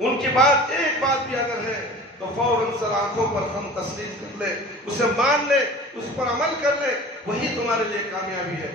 ان کی بات ایک بات بھی اگر ہے تو فوراً سر آنکھوں پر ہم تسلیم کر لیں، اسے مان لیں، اس پر عمل کر لیں، وہی تمہارے لیے کامیابی ہے.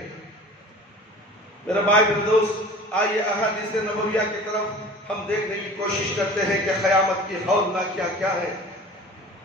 میرے بھائی میرے دوست آئیے احادیث نبویہ کی طرف ہم دیکھنے کی کوشش کرتے ہیں کہ قیامت کی ہولناک کیا ہے.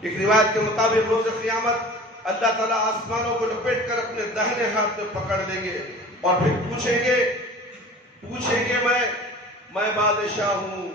ایک روایت کے مطابق روز قیامت اللہ تعالیٰ آسمانوں کو لپیٹ کر اپنے داہنے ہاتھ میں پکڑ لیں گے اور پھر پوچھیں گے میں بادشاہ ہوں.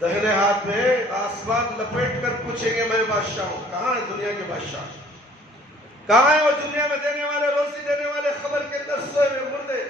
دہنے ہاتھ میں آسمان لپیٹ کر پوچھیں گے میں بادشاہ ہوں. کہاں ہے دنیا کے بادشاہ؟ کہاں ہے وہ دنیا میں دینے والے، روزی دینے والے، خبر کے اندر سوئے ہوئے مردے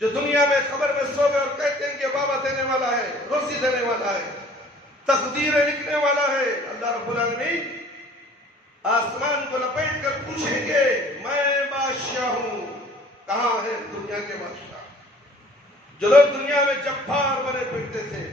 جو دنیا میں خبر میں سو گئے اور کہتے ہیں کہ بابا دینے والا ہے، روزی دینے والا ہے، تقدیریں لکھنے والا ہے. اللہ رب العالمین آسمان کو لپیٹ کر پوچھیں گے میں بادشاہ ہوں. کہاں ہے دنیا کے بادشاہ؟ جو لوگ دنیا میں جبار بنے پھرتے تھے.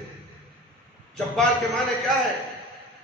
جبار کے معنی کیا ہے؟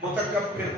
متکبر.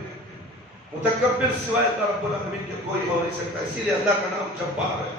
متکبر سوائے اللہ رب العالمین کے کوئی ہو نہیں سکتا، اسی لیے اللہ کا نام جبار ہے.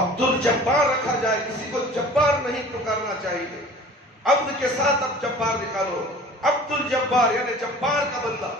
عبد الجبار رکھا جائے، کسی کو جبار نہیں پکارنا چاہیے. عبد کے ساتھ اب جبار نکالو. عبد الجبار یعنی جبار کا بندہ،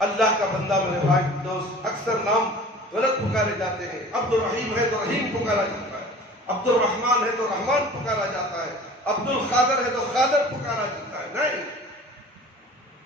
اللہ کا بندہ. میرے بھائی دوست اکثر نام غلط پکارے جاتے ہیں. عبد الرحیم ہے تو رحیم پکارا جاتا ہے، عبد الرحمن ہے تو رحمان پکارا جاتا ہے، عبد القادر ہے تو قادر پکارا جاتا ہے. نہیں،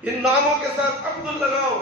ان ناموں کے ساتھ عبد لگاؤ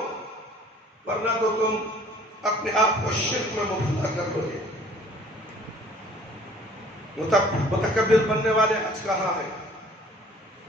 ورنہ تو تم اپنے آپ کو شرک میں مبتلا کر لو گے. متکبر بننے والے آج کہاں ہیں؟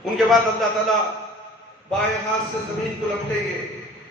ان کے بعد اللہ تعالیٰ بائیں ہاتھ سے زمین کو لپٹیں گے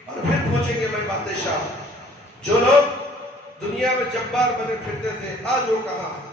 اور پھر پوچھیں گے میں بادشاہ. جو لوگ دنیا میں جبار بنے پھرتے تھے آج وہ کہاں ہیں؟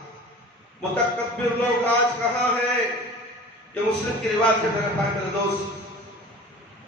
متکبر لوگ آج کہاں ہیں؟ یہ مسلم کی روایت ہے میرے بھائی میرے دوست.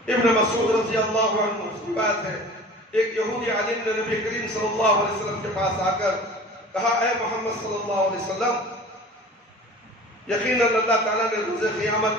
ابن مسعود رضی اللہ عنہ روایت ہے ایک یہودی عالم نے نبی کریم صلی اللہ علیہ وسلم کے پاس آ کر کہا اے محمد صلی اللہ علیہ وسلم یقیناً اللہ تعالیٰ نے روز قیامت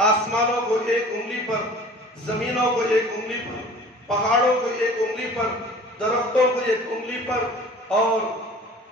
آسمانوں کو ایک انگلی پر، زمینوں کو ایک انگلی پر، پہاڑوں کو ایک انگلی پر، درختوں کو ایک انگلی پر اور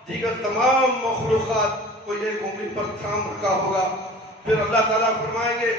دیگر تمام مخلوقات کو ایک انگلی پر تھام رکھا ہوگا۔ پھر اللہ تعالیٰ فرمائیں گے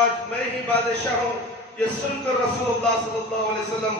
آج میں ہی بادشاہ ہوں۔ یہ سن کر رسول اللہ صلی اللہ علیہ وسلم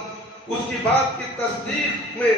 اس کی بات کی تصدیق میں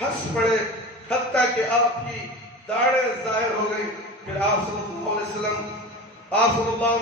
ہنس پڑے، حتیٰ کہ آپ کی داڑھیں ظاہر ہو گئی۔ پھر آپ صلی اللہ علیہ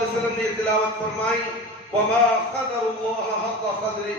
وسلم نے یہ تلاوت فرمائی وَمَا قَدَرُ اللَّهَ حَقَّ قَدْرِهِ،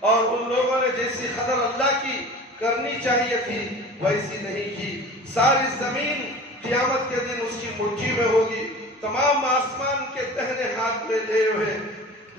اور ان لوگوں نے جیسی قدر اللہ کی کرنی چاہیے تھی ویسی نہیں کی۔ ساری زمین قیامت کے دن اس کی مٹھی میں ہوگی، تمام آسمان کے دہنے ہاتھ میں لے ہوئے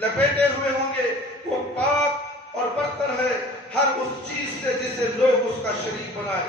لپیٹے ہوئے ہوں گے۔ وہ پاک اور برتر ہے ہر اس چیز سے جسے لوگ اس کا شریک بنائے۔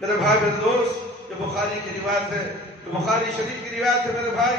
میرے بھائی میرے دوست، یہ بخاری کی روایت ہے، یہ بخاری شریف کی روایت ہے میرے بھائی۔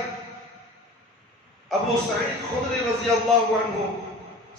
ابو سعید خدری رضی اللہ عنہ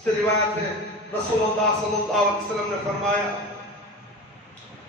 سے روایت ہے، رسول اللہ صلی اللہ علیہ وسلم نے فرمایا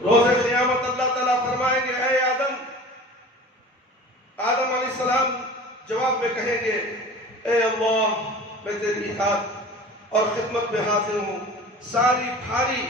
روز قیامت اللہ تعالیٰ فرمائیں گے اے آدم علیہ السلام جواب میں کہیں گے اے اللہ میں تیری اطاعت اور خدمت میں حاضر ہوں، ساری بھاری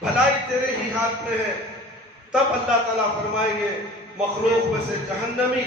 بھلائی تیرے ہی ہاتھ میں ہے۔ تب اللہ تعالیٰ فرمائیں گے مخلوق میں سے جہنمی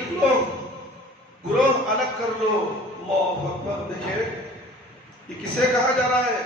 گروہ الگ کر لو۔ اللہ اکبر، دیکھیں یہ کسے کہا جا رہا ہے؟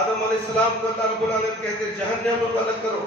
آدم علیہ السلام کو اللہ رب العالمین کہتے ہیں جہنمیوں کو الگ کرو،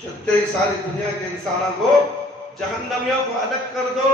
جتنے ساری دنیا کے انسانوں کو جہنمیوں کو الگ کر دو۔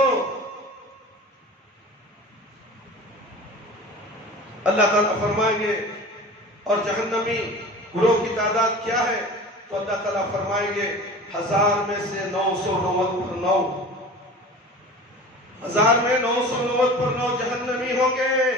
اللہ تعالیٰ فرمائیں گے اور جہنمی گروہ کی تعداد کیا ہے؟ تو اللہ تعالیٰ فرمائیں گے 1000 میں سے 990 پر 9، 1000 میں 990 پر 9 جہنمی ہوں گے۔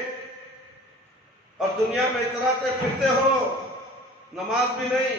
اور دنیا میں اتراتے پھرتے ہو، نماز بھی نہیں،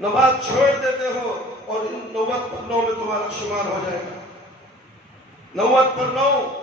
نماز چھوڑ دیتے ہو، اور ان 90 پر 9 میں تمہارا شمار ہو جائے گا۔ 90 پر 9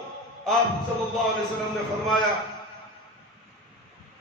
آپ صلی اللہ علیہ وسلم نے فرمایا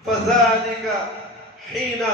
فَذَلِكَ حِينَ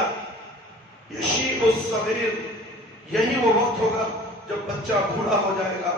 يَشِيبُ الصَّغِيرُ، یہی وہ وقت ہوگا جب بچہ بوڑھا ہو جائے گا،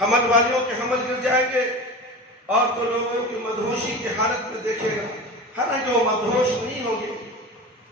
حمل والیوں کے حمل گر جائیں گے، اور تو لوگوں کی مدہوشی کی حالت میں دیکھے گا۔ حالانکہ وہ مدہوش نہیں ہوں گے،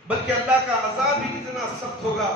بلکہ اللہ کا عذاب ہی اتنا سخت ہوگا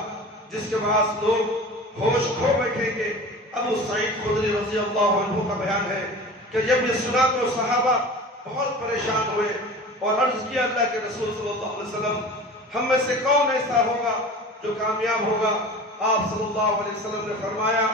جس کے بعد لوگ ہوش کھو بیٹھیں گے۔ ابو سعید خدری رضی اللہ عنہ کا بیان ہے کہ جب یہ سنا تو صحابہ بہت پریشان ہوئے اور عرض کیا اللہ کے رسول صلی اللہ علیہ وسلم ہم میں سے کون ایسا ہوگا جو کامیاب ہوگا؟ آپ صلی اللہ علیہ وسلم نے فرمایا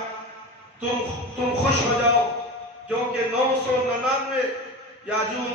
تم خوش ہو جاؤ، کیونکہ 999 یاجوج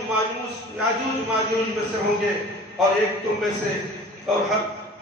ماجوج میں سے ہوں گے اور ایک تم میں سے، اور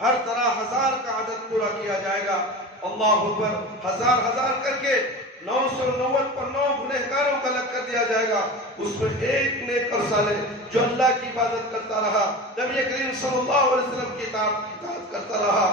ہر طرح 1000 کا عدد پورا کیا جائے گا۔ اللہ اکبر، 1000 کر کے 990 پر 9 گنہگاروں کا الگ کر دیا جائے گا۔ اس میں ایک نیک اور صالح جو اللہ کی عبادت کرتا رہا، نبی کریم صلی اللہ علیہ وسلم کی اطاعت کرتا رہا،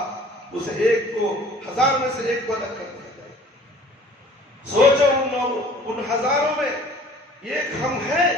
اسے ایک کو 1000 میں سے ایک کو الگ کر دیا جائے گا۔ سوچو ان 1000 میں ایک ہم ہیں؟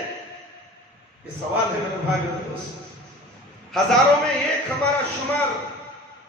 یہ سوال ہے میرے بھائی میرے دوست، 1000 میں ایک ہمارا شمار،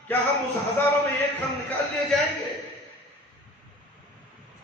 کیا ہم اس 1000 میں ایک ہم نکال لیے جائیں گے؟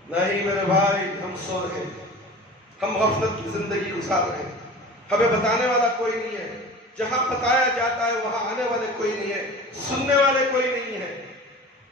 نہیں میرے بھائی، ہم سو رہے ہیں، ہم غفلت کی زندگی گزار رہے ہیں، ہمیں بتانے والا کوئی نہیں ہے، جہاں بتایا جاتا ہے وہاں آنے والے کوئی نہیں ہے، سننے والے کوئی نہیں ہے۔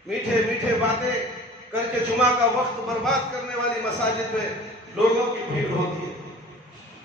میٹھے میٹھے باتیں کر کے جمعہ کا وقت برباد کرنے والی مساجد میں لوگوں کی بھیڑ ہوتی ہے،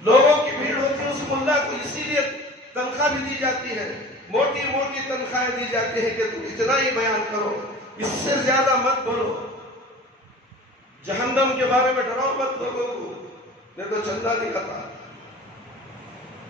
لوگوں کی بھیڑ ہوتی ہے۔ اس ملا کو اسی لیے تنخواہ بھی دی جاتی ہے، موٹی موٹی تنخواہیں دی جاتی ہیں کہ تم اتنا ہی بیان کرو، اس سے زیادہ مت بولو، جہنم کے بارے میں ڈراؤ مت لوگوں کو، نہیں تو چندہ نہیں آتا۔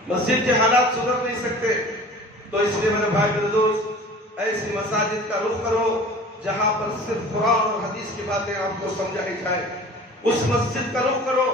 مسجد کے حالات سدھر نہیں سکتے، تو اس لیے میرے بھائی میرے دوست ایسی مساجد کا رخ کرو جہاں پر صرف قرآن اور حدیث کی باتیں آپ کو سمجھائی جائیں۔ اس مسجد کا رخ کرو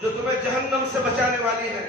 جو تمہیں جہنم سے بچانے والی ہے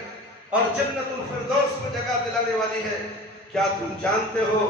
اور جنت الفردوس میں جگہ دلانے والی ہے۔ کیا تم جانتے ہو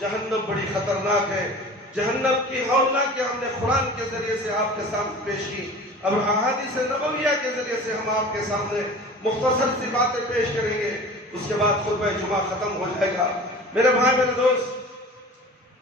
جہنم بڑی خطرناک ہے؟ جہنم کی ہولناک ہم نے قرآن کے ذریعے سے آپ کے سامنے پیش کی، اب احادیث نبویہ کے ذریعے سے ہم آپ کے سامنے مختصر سی باتیں پیش کریں گے، اس کے بعد خطبہ جمعہ ختم ہو جائے گا۔ میرے بھائی میرے دوست،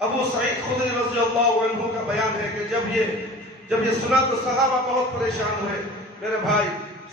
ابو سعید خدری رضی اللہ عنہ کا بیان ہے کہ جب یہ جب یہ سنا تو صحابہ بہت پریشان ہوئے. میرے بھائی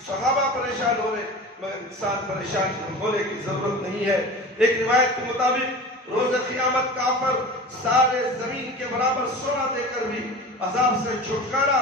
صحابہ پریشان ہوئے مگر انسان پریشان ہونے کی ضرورت نہیں ہے. ایک روایت کے مطابق روز قیامت کافر سارے زمین کے برابر سونا دے کر بھی عذاب سے چھٹکارا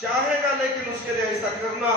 چاہے گا لیکن اس کے لیے ایسا کرنا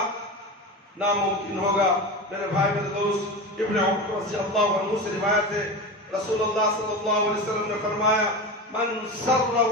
ناممکن ہوگا. میرے بھائی میرے دوست ابن عمر رضی اللہ عنہ سے روایت ہے رسول اللہ صلی اللہ علیہ وسلم نے فرمایا من سرہ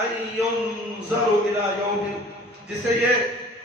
ان ينظر الى یوم، جسے یہ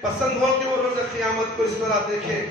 پسند ہو کہ وہ روز قیامت کو اس طرح دیکھے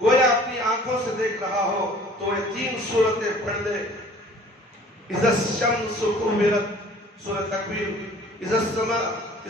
گویا اپنی آنکھوں سے دیکھ رہا ہو تو یہ 3 سورتیں پڑھ لے. اذا الشمس كورت سورۃ تکویر، اذا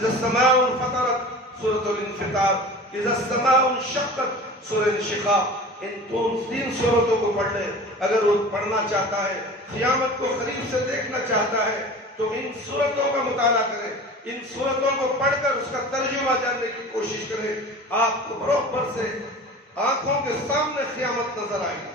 السماء انفطرت سورۃ الانفطار، اذا السماء انشقت سورۃ انشقاق. ان 3 سورتوں کو پڑھ لے. اگر وہ پڑھنا چاہتا ہے قیامت کو قریب سے دیکھنا چاہتا ہے تو ان سورتوں کا مطالعہ کرے. ان سورتوں کو پڑھ کر اس کا ترجمہ جاننے کی کوشش کرے. آپ کو برابر سے آنکھوں کے سامنے قیامت نظر آئے گی.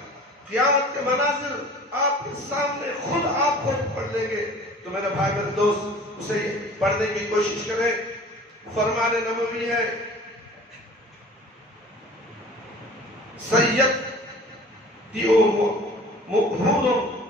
قیامت کے مناظر آپ کے سامنے خود آپ خود پڑھ لیں گے. تو میرے بھائی میرے دوست اسے پڑھنے کی کوشش کریں. فرمان نبوی ہے سید دیو مہود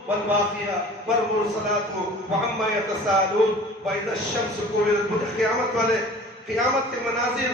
والواقعہ والمرسلات وعما یتساءلون وإذا الشمس كورت. مجھے قیامت والے قیامت کے مناظر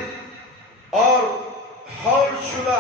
اور ہول شدہ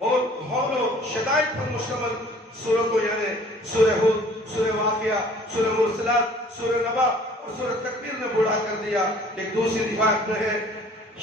اور ہول و شدائد پر مشتمل سورتوں یعنی سورہ ہود، سورہ واقعہ، سورہ مرسلات، سورہ نبا اور سورہ تکویر نے بوڑھا کر دیا. ایک دوسری روایت میں ہے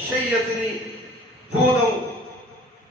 شیطنی ہودوں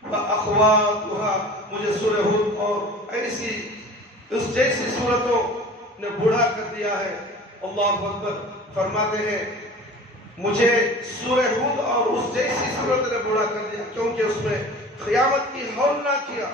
وَأَخْوَاتُهَا، مجھے سورہ ہود اور ایسی اس جیسی صورتوں نے بوڑھا کر دیا ہے. اللہ اکبر. فرماتے ہیں مجھے سورہ ہود اور اس جیسی صورت نے بوڑھا کر دیا کیونکہ اس میں قیامت کی ہول نہ کیا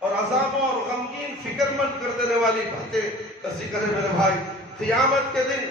اور عذابوں اور غمگین فکر مند کر دینے والی باتیں کا ذکر ہے. میرے بھائی قیامت کے دن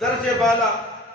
درجے بالا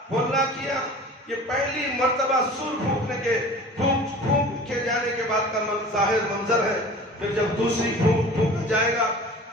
بولنا کیا. یہ پہلی مرتبہ سور پھونکنے کے پھونک کے جانے کے بعد کا ظاہر منظر ہے. پھر جب دوسری پھونکا جائے گا،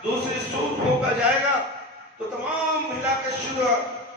دوسری سور پھونکا جائے گا تو تمام ہلاکت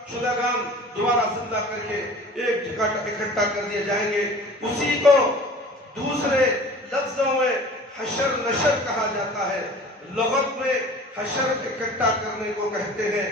شدگان دوبارہ زندہ کر کے ایک جگہ اکٹھا کر دیے جائیں گے. اسی کو دوسرے لفظوں میں حشر نشر کہا جاتا ہے. لغت میں حشر اکٹھا کرنے کو کہتے ہیں،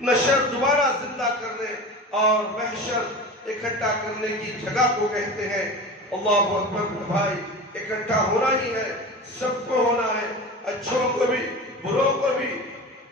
نشر دوبارہ زندہ کرنے اور محشر اکٹھا کرنے کی جگہ کو کہتے ہیں. اللہ اکبر. بھائی اکٹھا ہونا ہی ہے، سب کو ہونا ہے، اچھوں کو بھی بروں کو بھی،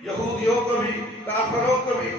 یہودیوں کو بھی کافروں کو بھی،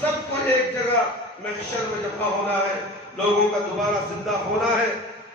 سب کو ایک جگہ محشر میں جمع ہونا ہے. لوگوں کا دوبارہ زندہ ہونا ہے.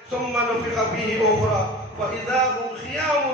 ثم نفخ فیہ اخری فاذا هم قیام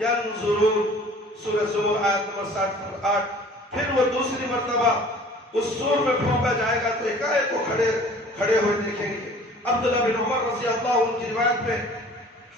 ینظرون سورہ زمر آیت نمبر 68. پھر وہ دوسری مرتبہ اس سور میں پھونکا جائے گا تو ایک کو کھڑے ہوئے دیکھیں گے. عبداللہ بن عمر رضی اللہ عنہ کی روایت میں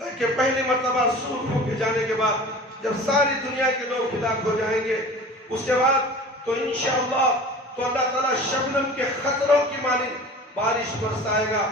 ہے کہ پہلی مرتبہ سور پھونکے جانے کے بعد جب ساری دنیا کے لوگ ہلاک ہو جائیں گے اس کے بعد تو انشاءاللہ تو اللہ تعالیٰ شبنم کے خطروں کی مانند بارش برسائے گا.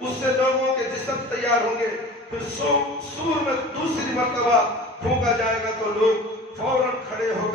اس سے لوگوں کے جسم تیار ہوں گے. پھر سور میں دوسری مرتبہ پھونکا جائے گا تو لوگ فوراً کھڑے ہو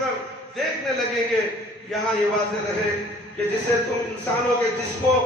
کر دیکھنے لگیں گے. یہاں یہ واضح رہے کہ جسے تم انسانوں کے جسموں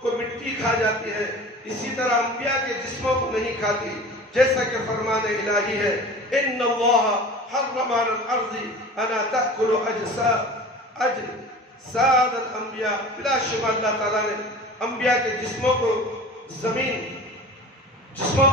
کو مٹی کھا جاتی ہے اسی طرح انبیاء کے جسموں کو نہیں کھاتی. جیسا کہ فرمان الہی ہے ان اللہ حرم علی الارض ان تاکل اجساد الانبیاء. بلا شبہ اللہ تعالیٰ نے انبیاء کے جسموں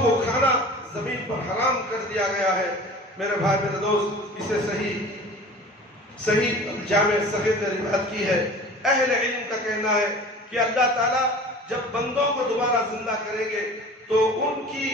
کو کھانا زمین پر حرام کر دیا گیا ہے. میرے بھائی میرے دوست اسے صحیح جامع صحیح نے روایت کی ہے. اہل علم کا کہنا ہے کہ اللہ تعالیٰ جب بندوں کو دوبارہ زندہ کریں گے تو ان کی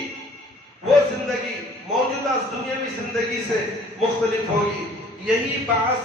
وہ زندگی موجودہ دنیاوی زندگی سے مختلف ہوگی. یہی باعث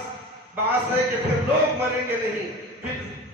ہے کہ پھر لوگ مریں گے نہیں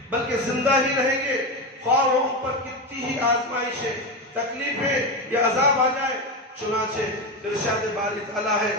بلکہ زندہ ہی رہیں گے. خواہ ان پر کتنی ہی آزمائشیں تکلیفیں یا عذاب آ جائے. چنانچہ ارشاد باری تعالیٰ ہے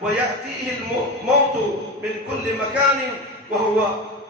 وَيَأْتِيهِ الْمَوْتُ مِنْ كُلِّ مَكَانٍ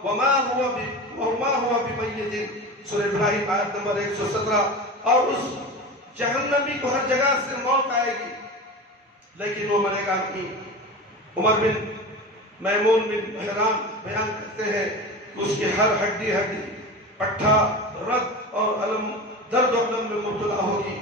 وَمَا هُوَ بِمَيِّتٍ سورہ ابراہیم آیت نمبر 117. اور اس جہنمی کو ہر جگہ سے موت آئے گی لیکن وہ مرے گا نہیں. عمر بن میمون بن مہران بیان کرتے ہیں کہ اس کی ہر ہڈی پٹھا، رگ اور علم درد و علم میں مبتلا ہوگی۔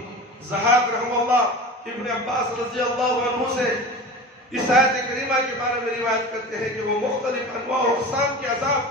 ضحاک رحمہ اللہ ابن عباس رضی اللہ عنہ سے اس آیت کریمہ کے بارے میں روایت کرتے ہیں کہ وہ مختلف انواع و اقسام کے عذاب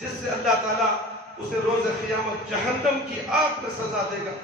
جس سے اللہ تعالیٰ اسے روز قیامت جہنم کی آگ میں سزا دے گا۔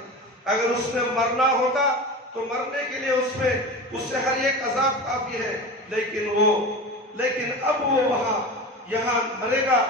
اگر اس نے مرنا ہوتا تو مرنے کے لیے اس سے ہر ایک عذاب کافی ہے، لیکن اب وہ یہاں مرے گا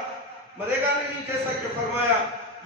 نہیں، جیسا کہ فرمایا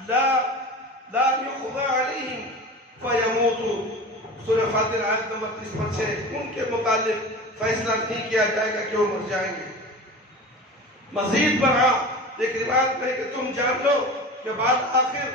لا یقضى علیہم فیموتوا، سورہ فاتر آیت نمبر 30 ان کے متعلق فیصلہ نہیں کیا جائے گا کہ وہ مر جائیں گے۔ مزید برآں ایک روایت میں کہ تم جان لو کہ بعد آخر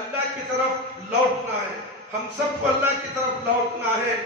اللہ کی طرف لوٹنا ہے، ہم سب کو اللہ کی طرف لوٹنا ہے،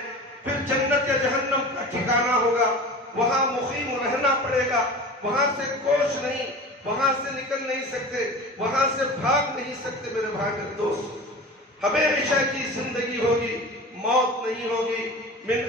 پھر جنت یا جہنم کا ٹھکانہ ہوگا، وہاں مقیم رہنا پڑے گا، وہاں سے کوش نہیں، وہاں سے نکل نہیں سکتے، وہاں سے بھاگ نہیں سکتے۔ میرے بھائی میرے دوست، ہمیشہ کی زندگی ہوگی، موت نہیں ہوگی۔ من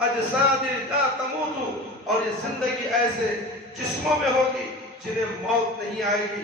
اجساد لا تموت، اور یہ زندگی ایسے جسموں میں ہوگی جنہیں موت نہیں آئے گی۔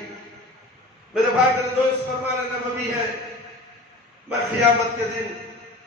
میرے بھائی میرے دوست، فرمان نبوی ہے میں قیامت کے دن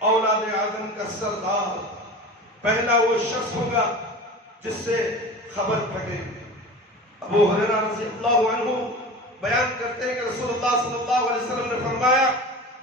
اولاد آدم کا سردار پہلا وہ شخص ہوگا جس سے خبر پھٹے۔ ابو ہریرہ رضی اللہ عنہ بیان کرتے ہیں کہ رسول اللہ صلی اللہ علیہ وسلم نے فرمایا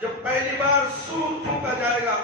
جب پہلی بار سور پھونکا جائے گا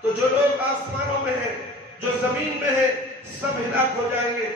تو جو لوگ آسمانوں میں ہیں، جو زمین میں ہیں، سب ہلاک ہو جائیں گے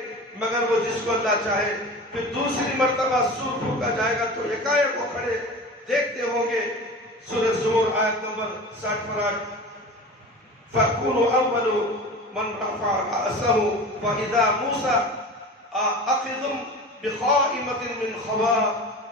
مگر وہ جس کو اللہ چاہے۔ پھر دوسری مرتبہ سور پھونکا جائے گا تو یکایک وہ کھڑے دیکھتے ہوں گے۔ سورہ زمر آیت نمبر 60 فَأَكُونُ أَوَّلُ مَنْ رَفَعَ رَأْسَهُ فَإِذَا مُوسَى آخِذٌ بِخَائِمَةٍ مِّنْ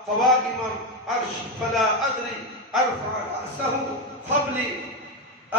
خَوَائِمِ الْعَرْشِ فَلَا أَدْرِي أَرْفَعَ رَأْسَهُ قَبْلِ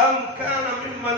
أَمْ كَانَ مِمَّنِ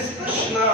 اسْتَثْنَى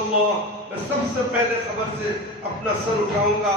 اللَّهُ۔ میں سب سے پہلے خبر سے اپنا سر اٹھاؤں گا۔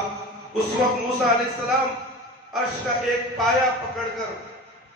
اس وقت موسیٰ علیہ السلام عرش کا ایک پایا پکڑ کر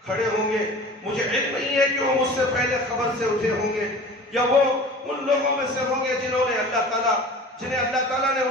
کھڑے ہوں گے۔ مجھے علم نہیں ہے کہ وہ مجھ سے پہلے خبر سے اٹھے ہوں گے یا وہ ان لوگوں میں سے ہوں گے جنہیں اللہ تعالیٰ نے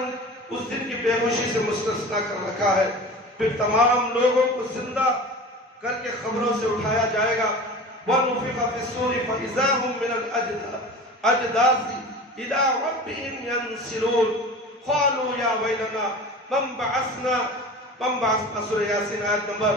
اس دن کی بے ہوشی سے مستثنیٰ کر رکھا ہے۔ پھر تمام لوگوں کو زندہ کر کے خبروں سے اٹھایا جائے گا۔ وَنُفِخَ فِي الصُّورِ فَإِذَا هُم مِّنَ الْأَجْدَاثِ إِلَىٰ رَبِّهِمْ يَنْسِلُونَ قَالُوا يَا وَيْلَنَا مَنْ بَعَثْنَا سورہ یاسین آیت نمبر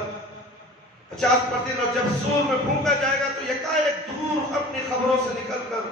50 پڑھتے ہیں۔ اور جب سور میں پھونکا جائے گا تو یکایک دور اپنی خبروں سے نکل کر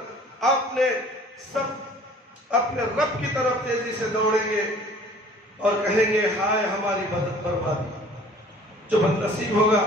اپنے رب کی طرف تیزی سے دوڑیں گے اور کہیں گے ہائے ہماری بربادی۔ جو بد نصیب ہوگا،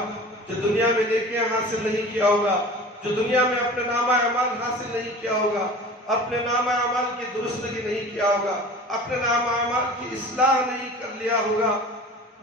جو دنیا میں نیکیاں حاصل نہیں کیا ہوگا، جو دنیا میں اپنے نامہ اعمال حاصل نہیں کیا ہوگا، اپنے نامہ اعمال کی درستگی نہیں کیا ہوگا، اپنے نامہ اعمال کی اصلاح نہیں کر لیا ہوگا،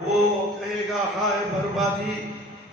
وہ کہے گا ہائے بربادی،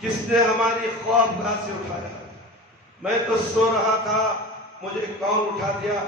کس نے ہماری خوابگاہ سے اٹھایا؟ میں تو سو رہا تھا، مجھے کون اٹھا دیا؟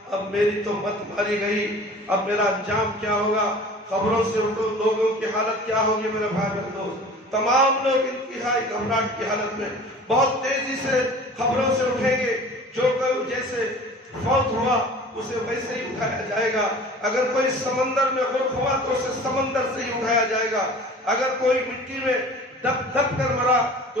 اب میری تو مت ماری گئی، اب میرا انجام کیا ہوگا؟ خبروں سے اٹھو، لوگوں کی حالت کیا ہوگی؟ میرے بھائی میرے دوست، تمام لوگ انتہائی گھبراہٹ کی حالت میں بہت تیزی سے خبروں سے اٹھیں گے۔ جو کوئی جیسے فوت ہوا اسے ویسے ہی اٹھایا جائے گا۔ اگر کوئی سمندر میں غرق ہوا تو اسے سمندر سے ہی اٹھایا جائے گا۔ اگر کوئی مٹی میں دب کر مرا تو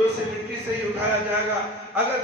اسے مٹی سے ہی اٹھایا جائے گا۔ اگر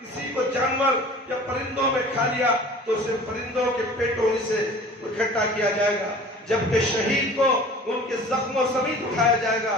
کسی کو جانور یا پرندوں میں کھا لیا تو اسے پرندوں کے پیٹوں سے اکٹھا کیا جائے گا، جبکہ شہید کو ان کے زخموں سمیت اٹھایا جائے گا۔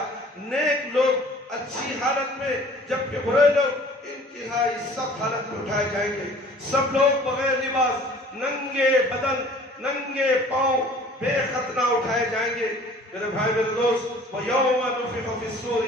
نیک لوگ اچھی حالت میں، جبکہ برے لوگ انتہائی سخت حالت میں اٹھائے جائیں گے۔ سب لوگ بغیر لباس، ننگے بدن، ننگے پاؤں، بے ختنہ اٹھائے جائیں گے۔ میرے بھائی میرے دوست، وَيَوْمَ نُفِخَ فِي الصُّورِ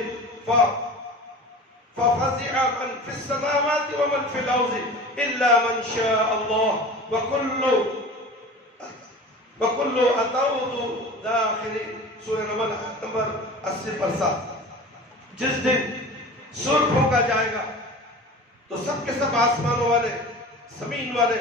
فَفَزِعَ مَنْ فِي السَّمَاوَاتِ وَمَنْ فِي الْأَرْضِ إِلَّا مَنْ شَاءَ اللَّهُ وَكُلُّ أَتَوْهُ دَاخِرِينَ سورہ نمبر 80 جس دن سور پھونکا جائے گا تو سب کے سب آسمانوں والے، زمین والے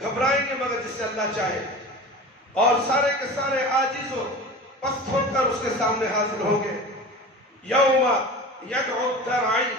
گھبرائیں گے مگر جس سے اللہ چاہے، اور سارے کے سارے عاجز و پست ہو کر اس کے سامنے حاضر ہوں گے۔ یوم یدعو الداعی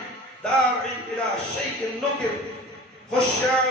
الى شیء نکر خشعا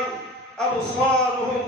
ابصارهم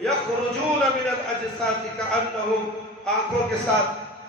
یخرجون من الاجساد کانہم، آنکھوں کے ساتھ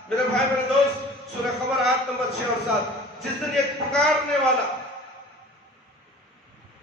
میرے بھائی میرے دوست، سورہ قمر آیت نمبر 6 اور 7، جس دن ایک پکارنے والا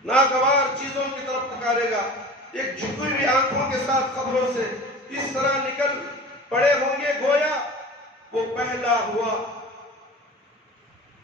ناگوار چیزوں کی طرف پکارے گا، ایک جھکی ہوئی آنکھوں کے ساتھ قبروں سے اس طرح نکل پڑے ہوں گے گویا وہ پہلا ہوا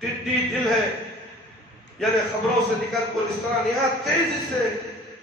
ٹڈی دل ہے، یعنی خبروں سے نکل کر اس طرح نہایت تیزی سے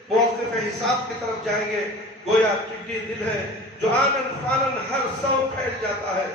موقف حساب کی طرف جائیں گے گویا ٹڈی دل ہے جو آنن فانن ہر سو پھیل جاتا ہے۔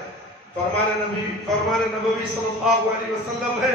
فرمان نبوی صلی اللہ علیہ وسلم ہے،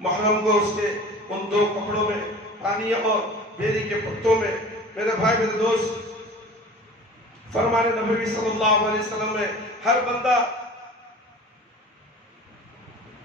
محرم کو اس کے ان 2 کپڑوں میں، پانی اور بیری کے پتوں میں۔ میرے بھائی میرے دوست، فرمان نبوی صلی اللہ علیہ وسلم میں ہر بندہ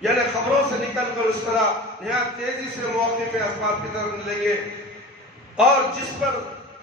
یعنی خبروں سے نکل کر اس طرح نہایت تیزی سے موقف اسباب کی طرف ملیں گے، اور جس پر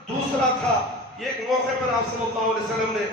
دوسرا تھا ایک موقع پر آپ صلی اللہ علیہ وسلم نے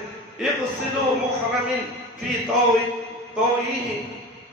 اغسلوا محرمین فی طوئیہ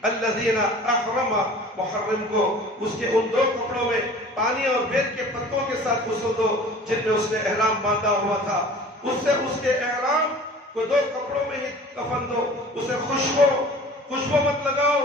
الذین احرم محرم کو اس کے ان 2 کپڑوں میں پانی اور بیر کے پتوں کے ساتھ غسل دو جن میں اس نے احرام باندھا ہوا تھا، اس سے اس کے احرام کو 2 کپڑوں میں ہی کفن دو، اسے خوشبو مت لگاؤ،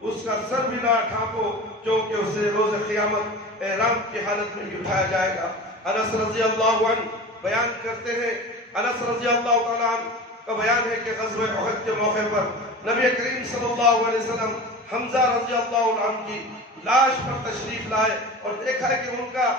اس کا سر بھی نہ ڈھانپو کیونکہ اسے روز قیامت احرام کی حالت میں اٹھایا جائے گا۔ انس رضی اللہ عنہ بیان کرتے ہیں، انس رضی اللہ تعالیٰ عنہ کا بیان ہے کہ غزوہ احد کے موقع پر نبی کریم صلی اللہ علیہ وسلم حمزہ رضی اللہ عنہ کی لاش پر تشریف لائے اور دیکھا کہ ان کا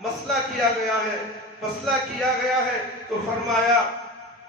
مسئلہ کیا گیا ہے تو فرمایا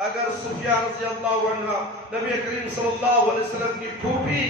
اگر صفیہ رضی اللہ عنہ نبی کریم صلی اللہ علیہ وسلم کی پھوپھی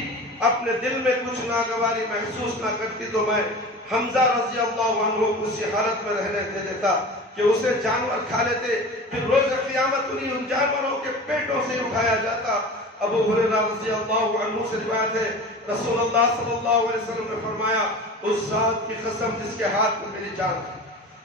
اپنے دل میں کچھ ناگواری محسوس نہ کرتی تو میں حمزہ رضی اللہ عنہ کو اسی حالت میں رہنے دے دیتا کہ اسے جانور کھا لیتے، پھر روز قیامت انہیں ان جانوروں کے پیٹوں سے اٹھایا جاتا۔ ابو ہریرہ رضی اللہ عنہ سے روایت ہے، رسول اللہ صلی اللہ علیہ وسلم نے فرمایا اس ذات کی قسم جس کے ہاتھ میں میری جان ہے،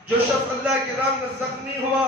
جو شخص اللہ کی راہ میں زخمی ہوا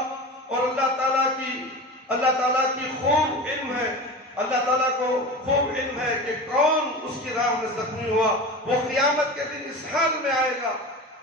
اور اللہ تعالیٰ کی خوب علم ہے، اللہ تعالیٰ کو خوب علم ہے کہ کون اس کی راہ میں زخمی ہوا، وہ قیامت کے دن اس حال میں آئے گا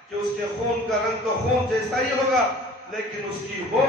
کہ اس کے خون کا رنگ تو خون جیسا ہی ہوگا لیکن اس کی وہ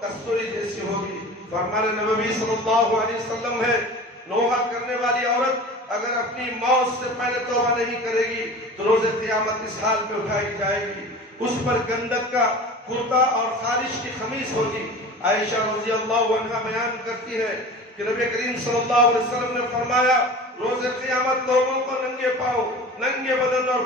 کستوری جیسی ہوگی۔ فرمان نبوی صلی اللہ علیہ وسلم ہے، نوحہ کرنے والی عورت اگر اپنی موت سے پہلے توبہ نہیں کرے گی تو روز قیامت اس حال میں اٹھائی جائے گی، اس پر گندک کا کرتا اور خارش کی خمیص ہوگی۔ عائشہ رضی اللہ عنہ بیان کرتی ہے کہ نبی کریم صلی اللہ علیہ وسلم نے فرمایا روز قیامت لوگوں کو ننگے پاؤں، ننگے بدن اور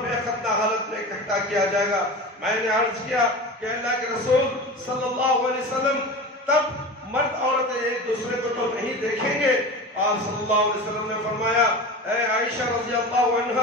بے ختنہ حالت میں اکٹھا کیا جائے گا۔ میں نے عرض کیا کہ اللہ کے رسول صلی اللہ علیہ وسلم تب مرد عورتیں ایک دوسرے کو تو نہیں دیکھیں گے؟ آپ صلی اللہ علیہ وسلم نے فرمایا اے عائشہ رضی اللہ عنہ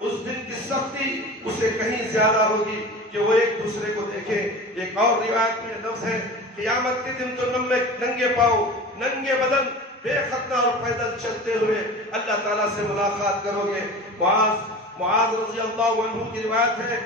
اس دن کی سختی اسے کہیں زیادہ ہوگی کہ وہ ایک دوسرے کو دیکھیں۔ ایک اور روایت میں لفظ ہے قیامت کے دن تو ننگے پاؤں، ننگے بدن، بے ختنہ اور پیدل چلتے ہوئے اللہ تعالیٰ سے ملاقات کرو گے۔ معاذ رضی اللہ عنہ کی روایت ہے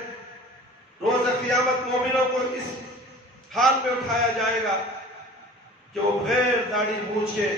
روز قیامت مومنوں کو اس حال میں اٹھایا جائے گا کہ وہ بغیر داڑھی مونچھ کے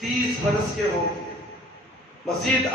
30 برس کے ہوں گے، مزید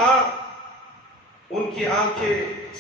ان کی آنکھیں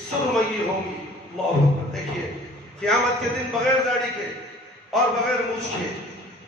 سرمئی ہوں گی۔ اللہ اکبر، دیکھیے قیامت کے دن بغیر داڑھی کے اور بغیر مونچھ کے،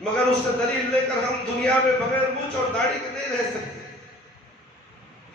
مگر اس سے دلیل لے کر ہم دنیا میں بغیر مونچھ اور داڑھی کے نہیں رہ سکتے۔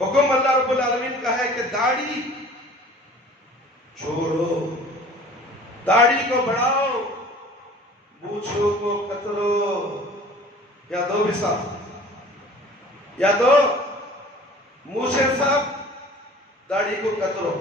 حکم اللہ رب العالمین کا ہے کہ داڑھی چھوڑو، داڑھی کو بڑھاؤ، مونچھوں کو کترو، یا دو بھی صاحب، یا تو مونچھیں صاحب، داڑھی کو کترو۔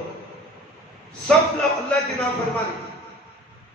سب لوگ اللہ کی نافرمانی،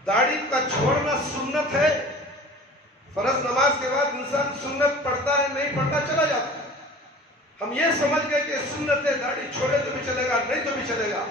داڑھی کا چھوڑنا سنت ہے۔ فرض نماز کے بعد انسان سنت پڑھتا ہے، نہیں پڑھتا چلا جاتا ہے۔ ہم یہ سمجھ گئے کہ سنت ہے، داڑھی چھوڑے تو بھی چلے گا، نہیں تو بھی چلے گا،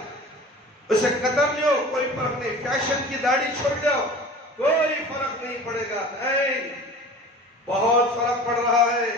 اسے کتر لیو کوئی فرق نہیں، فیشن کی داڑھی چھوڑ جاؤ کوئی فرق نہیں پڑے گا۔ نہیں، بہت فرق پڑ رہا ہے۔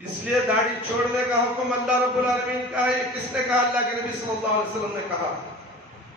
اس لیے داڑھی چھوڑنے کا حکم اللہ رب العالمین کا ہے۔ کس نے کہا؟ اللہ کے نبی صلی اللہ علیہ وسلم نے کہا۔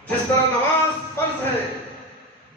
جس طرح نماز فرض ہے،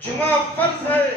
جمعہ فرض ہے،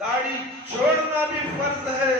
داڑھی چھوڑنا بھی فرض ہے۔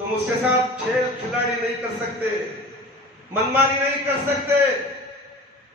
تم اس کے ساتھ کھیل کھلاڑی نہیں کر سکتے، منمانی نہیں کر سکتے،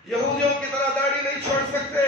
یہودیوں کی طرح داڑھی نہیں چھوڑ سکتے۔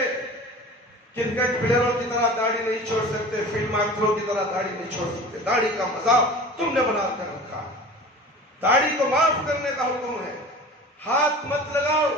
کرکٹ پلیئروں کی طرح داڑھی نہیں چھوڑ سکتے، فلم ایکٹروں کی طرح داڑھی نہیں چھوڑ سکتے. داڑھی کا مذاق تم نے بنا کر رکھا ہے. داڑھی کو معاف کرنے کا حکم ہے. ہاتھ مت لگاؤ.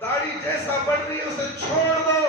داڑھی جیسا بڑھ رہی ہے اسے چھوڑ دو.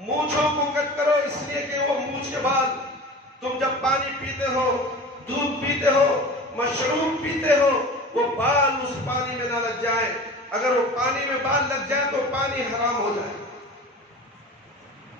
مونچھوں کو کٹ کرو، اس لیے کہ وہ مونچھ کے بعد تم جب پانی پیتے ہو، دودھ پیتے ہو، مشروب پیتے ہو، وہ بال اس پانی میں نہ لگ جائے. اگر وہ پانی میں بال لگ جائے تو پانی حرام ہو جائے.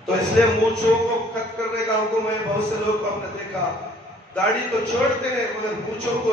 تو اس لیے مونچھوں کو کٹ کرنے کا حکم ہے. بہت سے لوگ ہم نے دیکھا داڑھی تو چھوڑتے ہیں مگر مونچھوں کو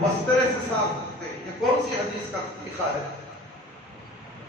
وسترے سے صاف کرتے ہیں. یہ کون سی حدیث کا طریقہ ہے؟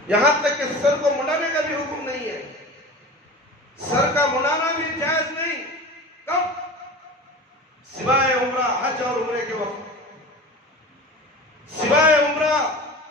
یہاں تک کہ سر کو منڈانے کا بھی حکم نہیں ہے. سر کا منڈانا بھی جائز نہیں. کب؟ سوائے عمرہ، حج اور عمرے کے وقت. سوائے عمرہ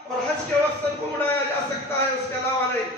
اور حج کے وقت سر کو منڈایا جا سکتا ہے، اس کے علاوہ نہیں.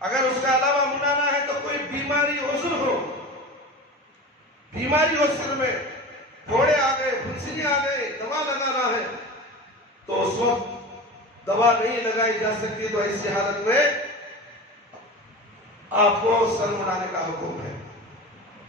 اگر اس کا علاوہ منڈانا ہے تو کوئی بیماری عذر ہو، بیماری ہو سر میں، پھوڑے آ گئے، پھنسلی آ گئے، دوا لگانا ہے تو اس وقت دوا نہیں لگائی جا سکتی. تو ایسی حالت میں آپ کو سر منڈانے کا حکم ہے.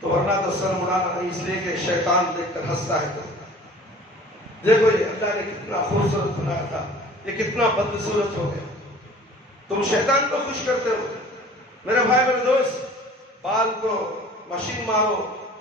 تو ورنہ تو سر منڈانا نہیں، اس لیے کہ شیطان دیکھ کر ہنستا ہے. تو دیکھو یہ اللہ نے کتنا خوبصورت بنایا تھا، یہ کتنا بدصورت ہو گیا. تم شیطان کو خوش کرتے ہو. میرے بھائی میرے دوست، بال کو مشین مارو،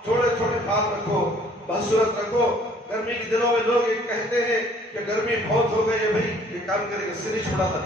تھوڑے تھوڑے بال رکھو، بدصورت رکھو. گرمی کے دنوں میں لوگ یہ کہتے ہیں کہ گرمی بہت ہو گئی ہے، بھائی یہ کام کرے گا، سر ہی چھوڑا تھا.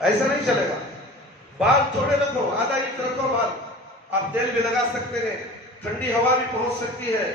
ایسا نہیں چلے گا. بال تھوڑے رکھو، آدھا انچ رکھو بال. آپ تیل بھی لگا سکتے ہیں، ٹھنڈی ہوا بھی پہنچ سکتی ہے،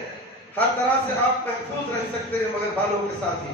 ہر طرح سے آپ محفوظ رہ سکتے ہیں مگر بالوں کے ساتھ ہی.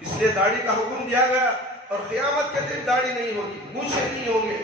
اس لیے داڑھی کا حکم دیا گیا. اور قیامت کے دن داڑھی نہیں ہوگی، مونچھیں نہیں ہوں گے.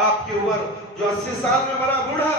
آپ کی عمر جو 80 سال میں مرا بوڑھا،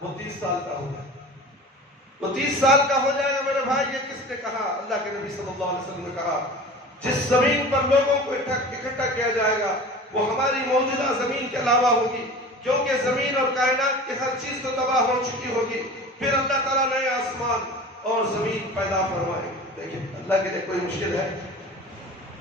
وہ 30 سال کا ہوگا، وہ 30 سال کا ہو جائے گا. میرے بھائی یہ کس نے کہا؟ اللہ کے نبی صلی اللہ علیہ وسلم نے کہا جس زمین پر لوگوں کو اکٹھا کیا جائے گا وہ ہماری موجودہ زمین کے علاوہ ہوگی، کیونکہ زمین اور کائنات کی ہر چیز تو تباہ ہو چکی ہوگی. پھر اللہ تعالیٰ نئے آسمان اور زمین پیدا فرمائے. دیکھیں اللہ کے لیے کوئی مشکل ہے؟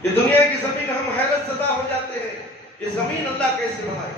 یہ دنیا کی زمین ہم حیرت زدہ ہو جاتے ہیں. یہ زمین اللہ کیسے بنائے؟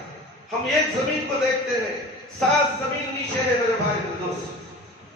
ہم ایک زمین کو دیکھتے ہیں، 7 زمین نیچے ہے. میرے بھائی میرے دوست،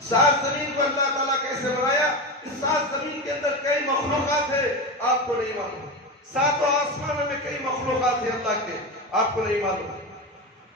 7 زمین کو اللہ تعالیٰ کیسے بنایا؟ اس 7 زمین کے اندر کئی مخلوقات ہے، آپ کو نہیں معلوم. 7 آسمانوں میں کئی مخلوقات ہیں اللہ کے، آپ کو نہیں معلوم.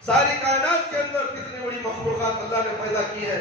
ساری کائنات کے اندر کتنی بڑی مخلوقات اللہ نے پیدا کی ہے.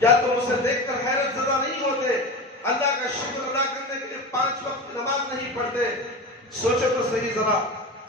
کیا تم اسے دیکھ کر حیرت زدہ نہیں ہوتے؟ اللہ کا شکر ادا کرنے کے لیے 5 وقت نماز نہیں پڑھتے. سوچو تو صحیح،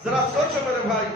ذرا سوچو میرے بھائی،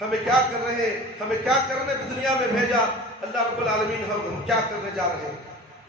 ہمیں کیا کر رہے ہیں؟ ہمیں کیا کرنے دنیا میں بھیجا اللہ رب العالمین؟ ہم کیا کرنے جا رہے ہیں؟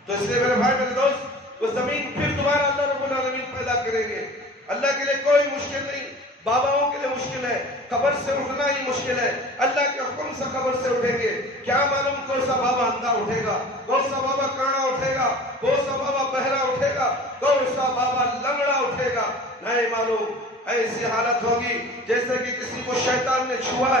تو اس لیے میرے بھائی میرے دوست، وہ زمین پھر دوبارہ اللہ رب العالمین پیدا کریں گے. اللہ کے لیے کوئی مشکل نہیں. باباؤں کے لیے مشکل ہے، قبر سے اٹھنا ہی مشکل ہے. اللہ کے حکم سے قبر سے اٹھیں گے. کیا معلوم کون سا بابا اندھا اٹھے گا، کون سا بابا کانا اٹھے گا، کون سا بابا بہرا اٹھے گا، کون سا بابا لنگڑا اٹھے گا، نہیں معلوم. ایسی حالت ہوگی جیسے کہ کسی کو شیطان نے چھوا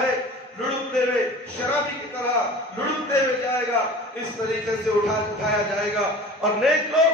ہے، لڑکتے ہوئے شرابی کی طرح لڑکتے ہوئے جائے گا. اس طریقے سے اٹھایا جائے گا اور نیک لوگ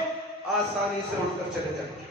آسانی سے اٹھ کر چلے جائیں گے.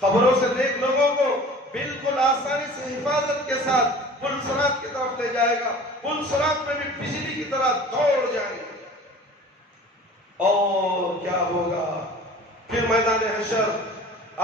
خبروں سے نیک لوگوں کو بالکل آسانی سے حفاظت کے ساتھ پل صراط کی طرف لے جائے گا. پل صراط میں بھی بجلی کی طرح دوڑ جائیں گے. اور کیا ہوگا پھر میدان حشر؟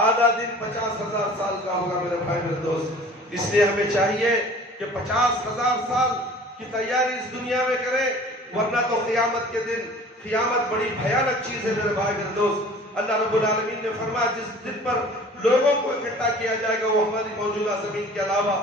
آدھا دن 50,000 سال کا ہوگا میرے بھائی میرے دوست. اس لیے ہمیں چاہیے کہ 50,000 سال کی تیاری اس دنیا میں کریں، ورنہ تو قیامت کے دن، قیامت بڑی بھیانک چیز ہے میرے بھائی میرے دوست. اللہ رب العالمین نے فرمایا جس دن پر لوگوں کو اکٹھا کیا جائے گا وہ ہماری موجودہ زمین کے علاوہ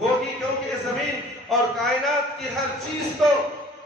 ہوگی، کیونکہ یہ زمین اور کائنات کی ہر چیز تو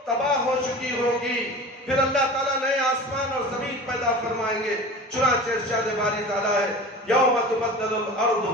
تباہ ہو چکی ہوگی. پھر اللہ تعالیٰ نئے آسمان اور زمین پیدا فرمائیں گے. چنانچہ ارشاد باری تعالیٰ ہے یوم تبدل الارض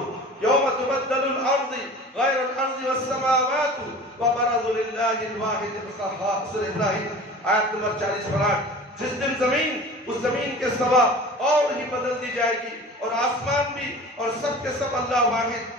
غیر الارض والسماوات وبرزوا للہ الواحد القہار. سورہ ابراہیم آیت نمبر 40-8. جس دن زمین، اس زمین کے سوا اور ہی بدل دی جائے گی اور آسمان بھی، اور سب کے سب اللہ واحد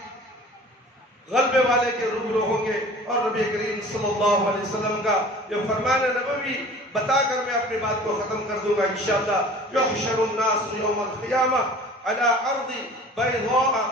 غلبے والے کے روبرو ہوں گے. اور نبی کریم صلی اللہ علیہ وسلم کا یہ فرمان نبوی بتا کر میں اپنی بات کو ختم کر دوں گا انشاءاللہ. یحشر الناس یوم القیامہ علی ارض بیضاء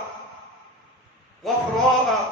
غفراء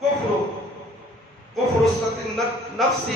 کفر وفرصت النفس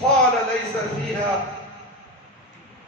قال ليس فيها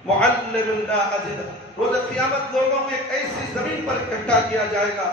معلم لا اجد. روز قیامت لوگوں کو ایک ایسی زمین پر اکٹھا کیا جائے گا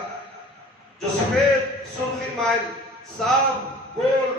جو سفید سرخی مائل صاف گول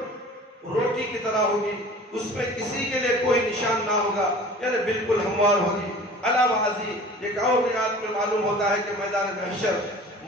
روٹی کی طرح ہوگی، اس میں کسی کے لیے کوئی نشان نہ ہوگا، یعنی بالکل ہموار ہوگی. علاوہ ازیں ایک اور روایت میں معلوم ہوتا ہے کہ میدان محشر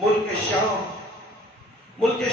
ملک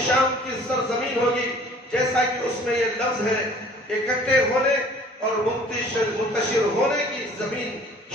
شام کی سرزمین ہوگی، جیسا کہ اس میں یہ لفظ ہے اکٹھے ہونے اور منتشر ہونے کی زمین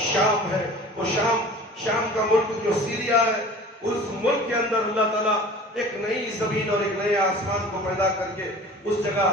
شام ہے. وہ شام کا ملک جو سیریا ہے، اس ملک کے اندر اللہ تعالیٰ ایک نئی زمین اور ایک نئے آسمان کو پیدا کر کے اس جگہ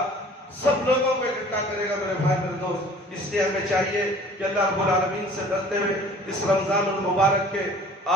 سب لوگوں کو اکٹھا کرے گا. میرے بھائی میرے دوست، اس لیے ہمیں چاہیے کہ اللہ رب العالمین سے ڈرتے ہوئے اس رمضان المبارک کے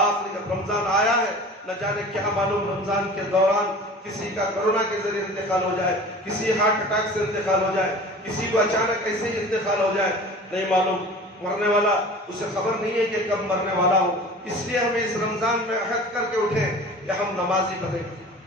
آخری جب رمضان آیا ہے، نہ جانے کیا معلوم رمضان کے دوران کسی کا کرونا کے ذریعے انتقال ہو جائے، کسی ہارٹ اٹیک سے انتقال ہو جائے، کسی کو اچانک ایسے ہی انتقال ہو جائے، نہیں معلوم مرنے والا، اسے خبر نہیں ہے کہ کب مرنے والا ہو. اس لیے ہمیں اس رمضان میں عہد کر کے اٹھیں کہ ہم نمازی بنیں.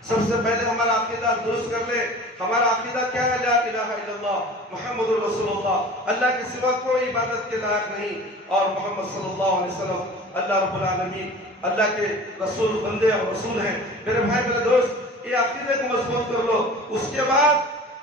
سب سے پہلے ہمارا عقیدہ درست کر لیں. ہمارا عقیدہ کیا ہے؟ لا الہ الا اللہ محمد الرسول اللہ، اللہ کے سوا کوئی عبادت کے لائق نہیں، اور محمد صلی اللہ علیہ وسلم اللہ رب العالمین اللہ کے رسول بندے اور رسول ہیں. میرے بھائی میرے دوست، یہ عقیدے کو مضبوط کر لو. اس کے بعد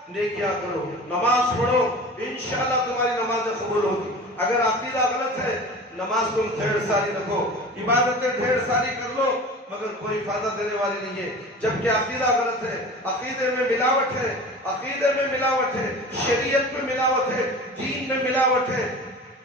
نیکیاں کرو، نماز پڑھو، انشاءاللہ تمہاری نمازیں قبول ہوگی. اگر عقیدہ غلط ہے، نماز تم ڈھیر ساری رکھو، عبادتیں ڈھیر ساری کر لو، مگر کوئی فائدہ دینے والی نہیں ہے. جبکہ عقیدہ غلط ہے، عقیدے میں ملاوٹ ہے، عقیدے میں ملاوٹ ہے، شریعت میں ملاوٹ ہے، دین میں ملاوٹ ہے،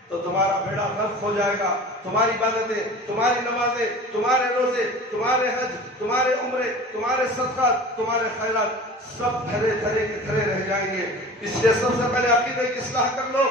تو تمہارا بیڑا غرق ہو جائے گا. تمہاری عبادتیں، تمہاری نمازیں، تمہارے روزے، تمہارے حج، تمہارے عمرے، تمہارے صدقات، تمہارے خیرات سب دھرے دھرے کے دھرے رہ جائیں گے. اس لیے سب سے پہلے عقیدے کی اصلاح کر لو،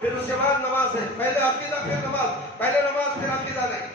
پھر اس کے بعد نماز ہے. پہلے عقیدہ پھر نماز، پہلے نماز پھر عقیدہ نہیں.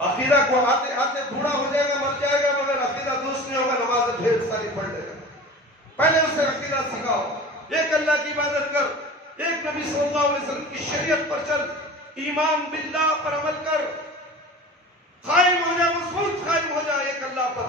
عقیدہ کو آتے آتے بوڑھا ہو جائے گا، مر جائے گا، مگر عقیدہ درست نہیں ہوگا، نماز ڈھیر ساری پڑھ لے گا. پہلے اسے عقیدہ سکھاؤ. ایک اللہ کی عبادت کر، ایک نبی صلی اللہ علیہ وسلم کی شریعت پر چل، ایمان باللہ پر عمل کر، قائم ہو جا، مضبوط قائم ہو جا ایک اللہ پر.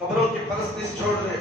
قبروں کی پرستی چھوڑ دے،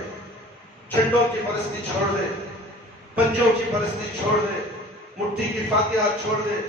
جھنڈوں کی پرستی چھوڑ دے، پنجوں کی پرستی چھوڑ دے، مٹھی کی فاتحہ چھوڑ دے،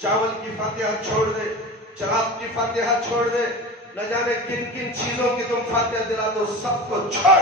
چاول کی فاتحہ چھوڑ دے، شراب کی فاتحہ چھوڑ دے. نہ جانے کن کن چیزوں کی تم فاتحہ دلا دو، سب کو چھوڑ.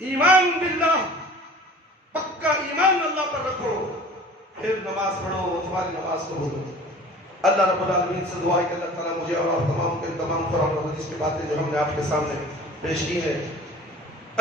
ایمان باللہ، پکا ایمان اللہ پر رکھو، پھر نماز پڑھو، وہ تمہاری نماز قبول ہو. اللہ رب العالمین سے دعا ہے کہ اللہ تعالیٰ مجھے اور آپ تمام کے تمام قرآن و حدیث کی باتیں جو ہم نے آپ کے سامنے پیش کی ہیں،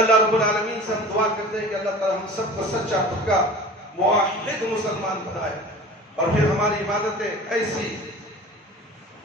اللہ رب العالمین سے ہم دعا کرتے ہیں کہ اللہ تعالیٰ ہم سب کو سچا پکا موحد مسلمان بنائے، اور پھر ہماری عبادتیں ایسی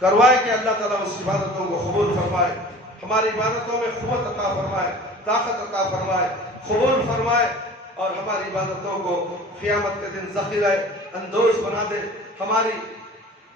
کروائے کہ اللہ تعالیٰ اس عبادتوں کو قبول فرمائے، ہماری عبادتوں میں قوت عطا فرمائے، طاقت عطا فرمائے، قبول فرمائے، اور ہماری عبادتوں کو قیامت کے دن ذخیرہ اندوز بنا دے. ہماری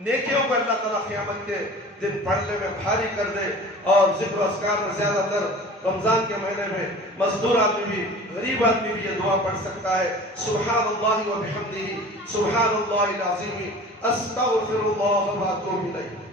نیکیوں کو اللہ تعالیٰ قیامت کے دن پڑھنے میں بھاری کر دے. اور ذکر و اذکار میں زیادہ تر رمضان کے مہینے میں مزدور آدمی بھی، غریب آدمی بھی یہ دعا پڑھ سکتا ہے. سبحان اللہ و بحمدہ، سبحان اللہ العظیم، استغفر اللہ و اتوب الیہ.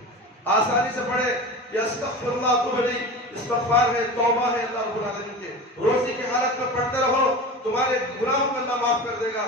آسانی سے پڑھے، یہ استغفر اللہ و اتوب الیہ استغفار ہے، توبہ ہے اللہ رب العالمین کے. روزی کی حالت میں پڑھتے رہو، تمہارے گناہوں کو اللہ معاف کر دے گا.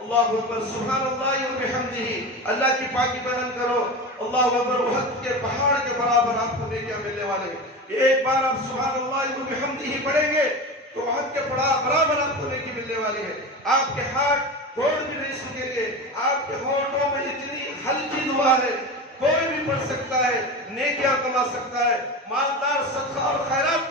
اللہ اکبر، سبحان اللہ و بحمدہ، اللہ کی پاکی بیان کرو. اللہ اکبر، احد کے پہاڑ کے برابر آپ کو نیکیاں ملنے والے. ایک بار آپ سبحان اللہ و بحمدہ پڑھیں گے تو احد کے برابر آپ کو نیکی ملنے والی ہے. آپ کے ہاتھ گھوڑ بھی نہیں سکیں گے. آپ کے ہونٹوں میں اتنی ہلکی دعا ہے، کوئی بھی پڑھ سکتا ہے، نیکیاں کما سکتا ہے. مالدار صدقہ اور خیرات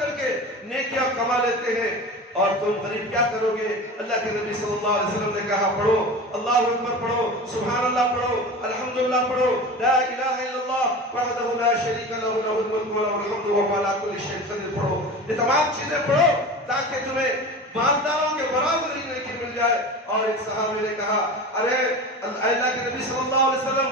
کر کے نیکیاں کما لیتے ہیں، اور تم غریب کیا کرو گے؟ اللہ کے نبی صلی اللہ علیہ وسلم نے کہا پڑھو، اللہ اکبر پڑھو، سبحان اللہ پڑھو، الحمدللہ پڑھو، لا الہ الا اللہ وحدہ لا شریک لہ لہ الملک و لہ الحمد وہو علی کل شیء قدیر پڑھو. یہ تمام چیزیں پڑھو تاکہ تمہیں مالداروں کے برابر ہی نیکی مل جائے. اور ایک صحابی نے کہا، ارے اللہ کے نبی صلی اللہ علیہ وسلم،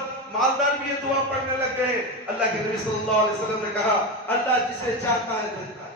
مالدار بھی یہ دعا پڑھنے لگ گئے. اللہ کے نبی صلی اللہ علیہ وسلم نے کہا، اللہ جسے چاہتا ہے دیتا ہے،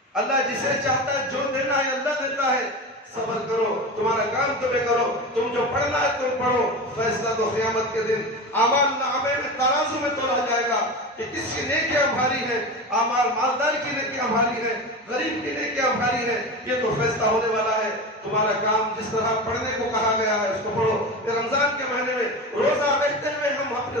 اللہ جسے چاہتا ہے جو دینا ہے اللہ دیتا ہے. صبر کرو، تمہارا کام تمہیں کرو، تم جو پڑھنا ہے تم پڑھو، فیصلہ تو قیامت کے دن اعمال نامے میں ترازو میں تولا جائے گا کہ کس کی نیکیاں بھاری ہیں، اعمال مالدار کی نیکیاں بھاری ہیں، غریب کی نیکیاں بھاری ہیں، یہ تو فیصلہ ہونے والا ہے۔ تمہارا کام جس طرح پڑھنے کو کہا گیا ہے اس کو پڑھو۔ یہ رمضان کے مہینے میں روزہ رکھتے ہوئے ہم اپنے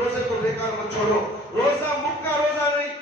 روزے کو بیکار مت چھوڑو۔ روزہ مکہ روزہ نہیں،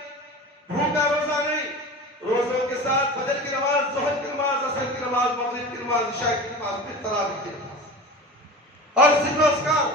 بھوکا روزہ نہیں، روزوں کے ساتھ فجر کی نماز، ظہر کی نماز، عصر کی نماز، مغرب کی نماز، عشاء کی نماز، پھر تراویح کی نماز، اور ذکر و اذکار،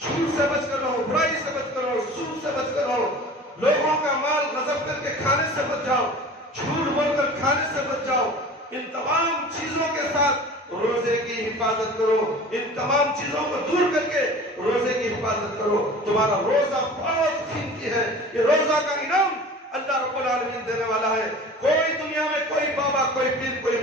جھوٹ سے بچ کر رہو، برائی سے بچ کر رہو، سود سے بچ کر رہو، لوگوں کا مال غصب کر کے کھانے سے بچ جاؤ، جھوٹ بول کر کھانے سے بچ جاؤ۔ ان تمام چیزوں کے ساتھ روزے کی حفاظت کرو، ان تمام چیزوں کو دور کر کے روزے کی حفاظت کرو۔ تمہارا روزہ بہت قیمتی ہے، یہ روزہ کا انعام اللہ رب العالمین دینے والا ہے۔ کوئی دنیا میں کوئی بابا، کوئی پیر، کوئی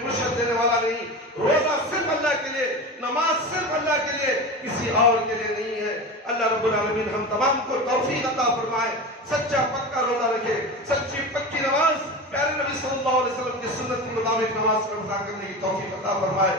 مرشد دینے والا نہیں۔ روزہ صرف اللہ کے لیے، نماز صرف اللہ کے لیے، کسی اور کے لیے نہیں ہے۔ اللہ رب العالمین ہم تمام کو توفیق عطا فرمائے، سچا پکا روزہ رکھے، سچی پکی نماز، پیارے نبی صلی اللہ علیہ وسلم کی سنت کے مطابق نماز کو ادا کرنے کی توفیق عطا فرمائے۔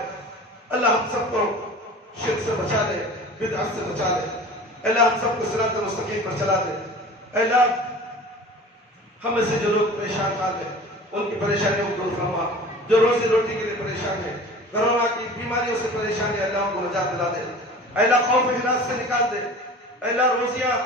اللہ ہم سب کو شرک سے بچا دے، بدعت سے بچا دے۔ اللہ ہم سب کو صراط مستقیم پر چلا دے۔ اللہ ہم میں سے جو لوگ پریشان حال ہیں ان کی پریشانیوں کو دور فرما، جو روزی روٹی کے لیے پریشان ہیں، کرونا کی بیماریوں سے پریشان ہے، اللہ ان کو نجات دلا دے۔ اے اللہ خوف ہراس سے نکال دے۔ اے اللہ روزیاں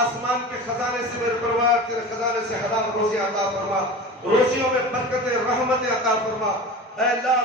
آسمان کے خزانے سے، میرے پروار تیرے خزانے سے حلال روزیاں عطا فرما، روزیوں میں برکتیں رحمتیں عطا فرما۔ اے اللہ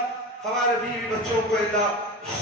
ہمارے بیوی بچوں کو اللہ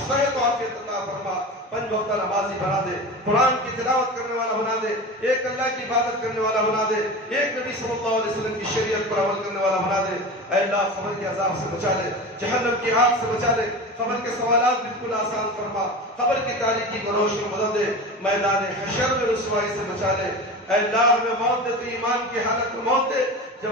صحت و عافیت عطا فرما، 5 وقت نمازی بنا دے، قرآن کی تلاوت کرنے والا بنا دے، ایک اللہ کی عبادت کرنے والا بنا دے، ایک نبی صلی اللہ علیہ وسلم کی شریعت پر عمل کرنے والا بنا دے۔ اے اللہ قبر کے عذاب سے بچا لے، جہنم کی آگ سے بچا لے، قبر کے سوالات بالکل آسان فرما، قبر کی تاریکی کو روشن بدل دے، میدان حشر میں رسوائی سے بچا لے۔ اے اللہ ہمیں موت دے تو ایمان کی حالت میں موت دے، جب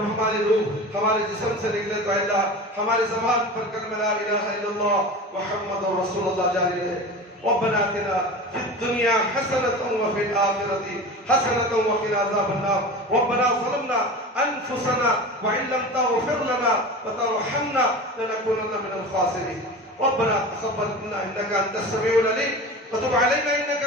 ہماری روح ہمارے جسم سے نکلے تو اے اللہ ہمارے زبان پر کلمہ لا الہ الا اللہ محمد رسول اللہ جاری رہے۔ ربنا آتنا في الدنيا حسنة وفي الآخرة حسنة وقنا عذاب النار ربنا ظلمنا أنفسنا وإن لم تغفر لنا وترحمنا لنكونن من الخاسرين ربنا تقبل منا إنك أنت السميع العليم وتب علينا إنك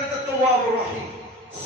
أنت التواب الرحيم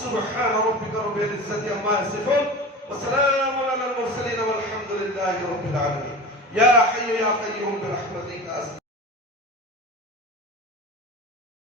سبحان ربك رب العزة عما يصفون وسلام على المرسلين والحمد لله رب العالمين يا حي يا قيوم برحمتك أستغفر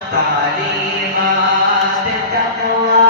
تعلیمات تقوی،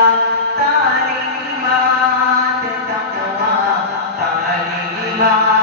تعلیمات تقوی، تعلیمات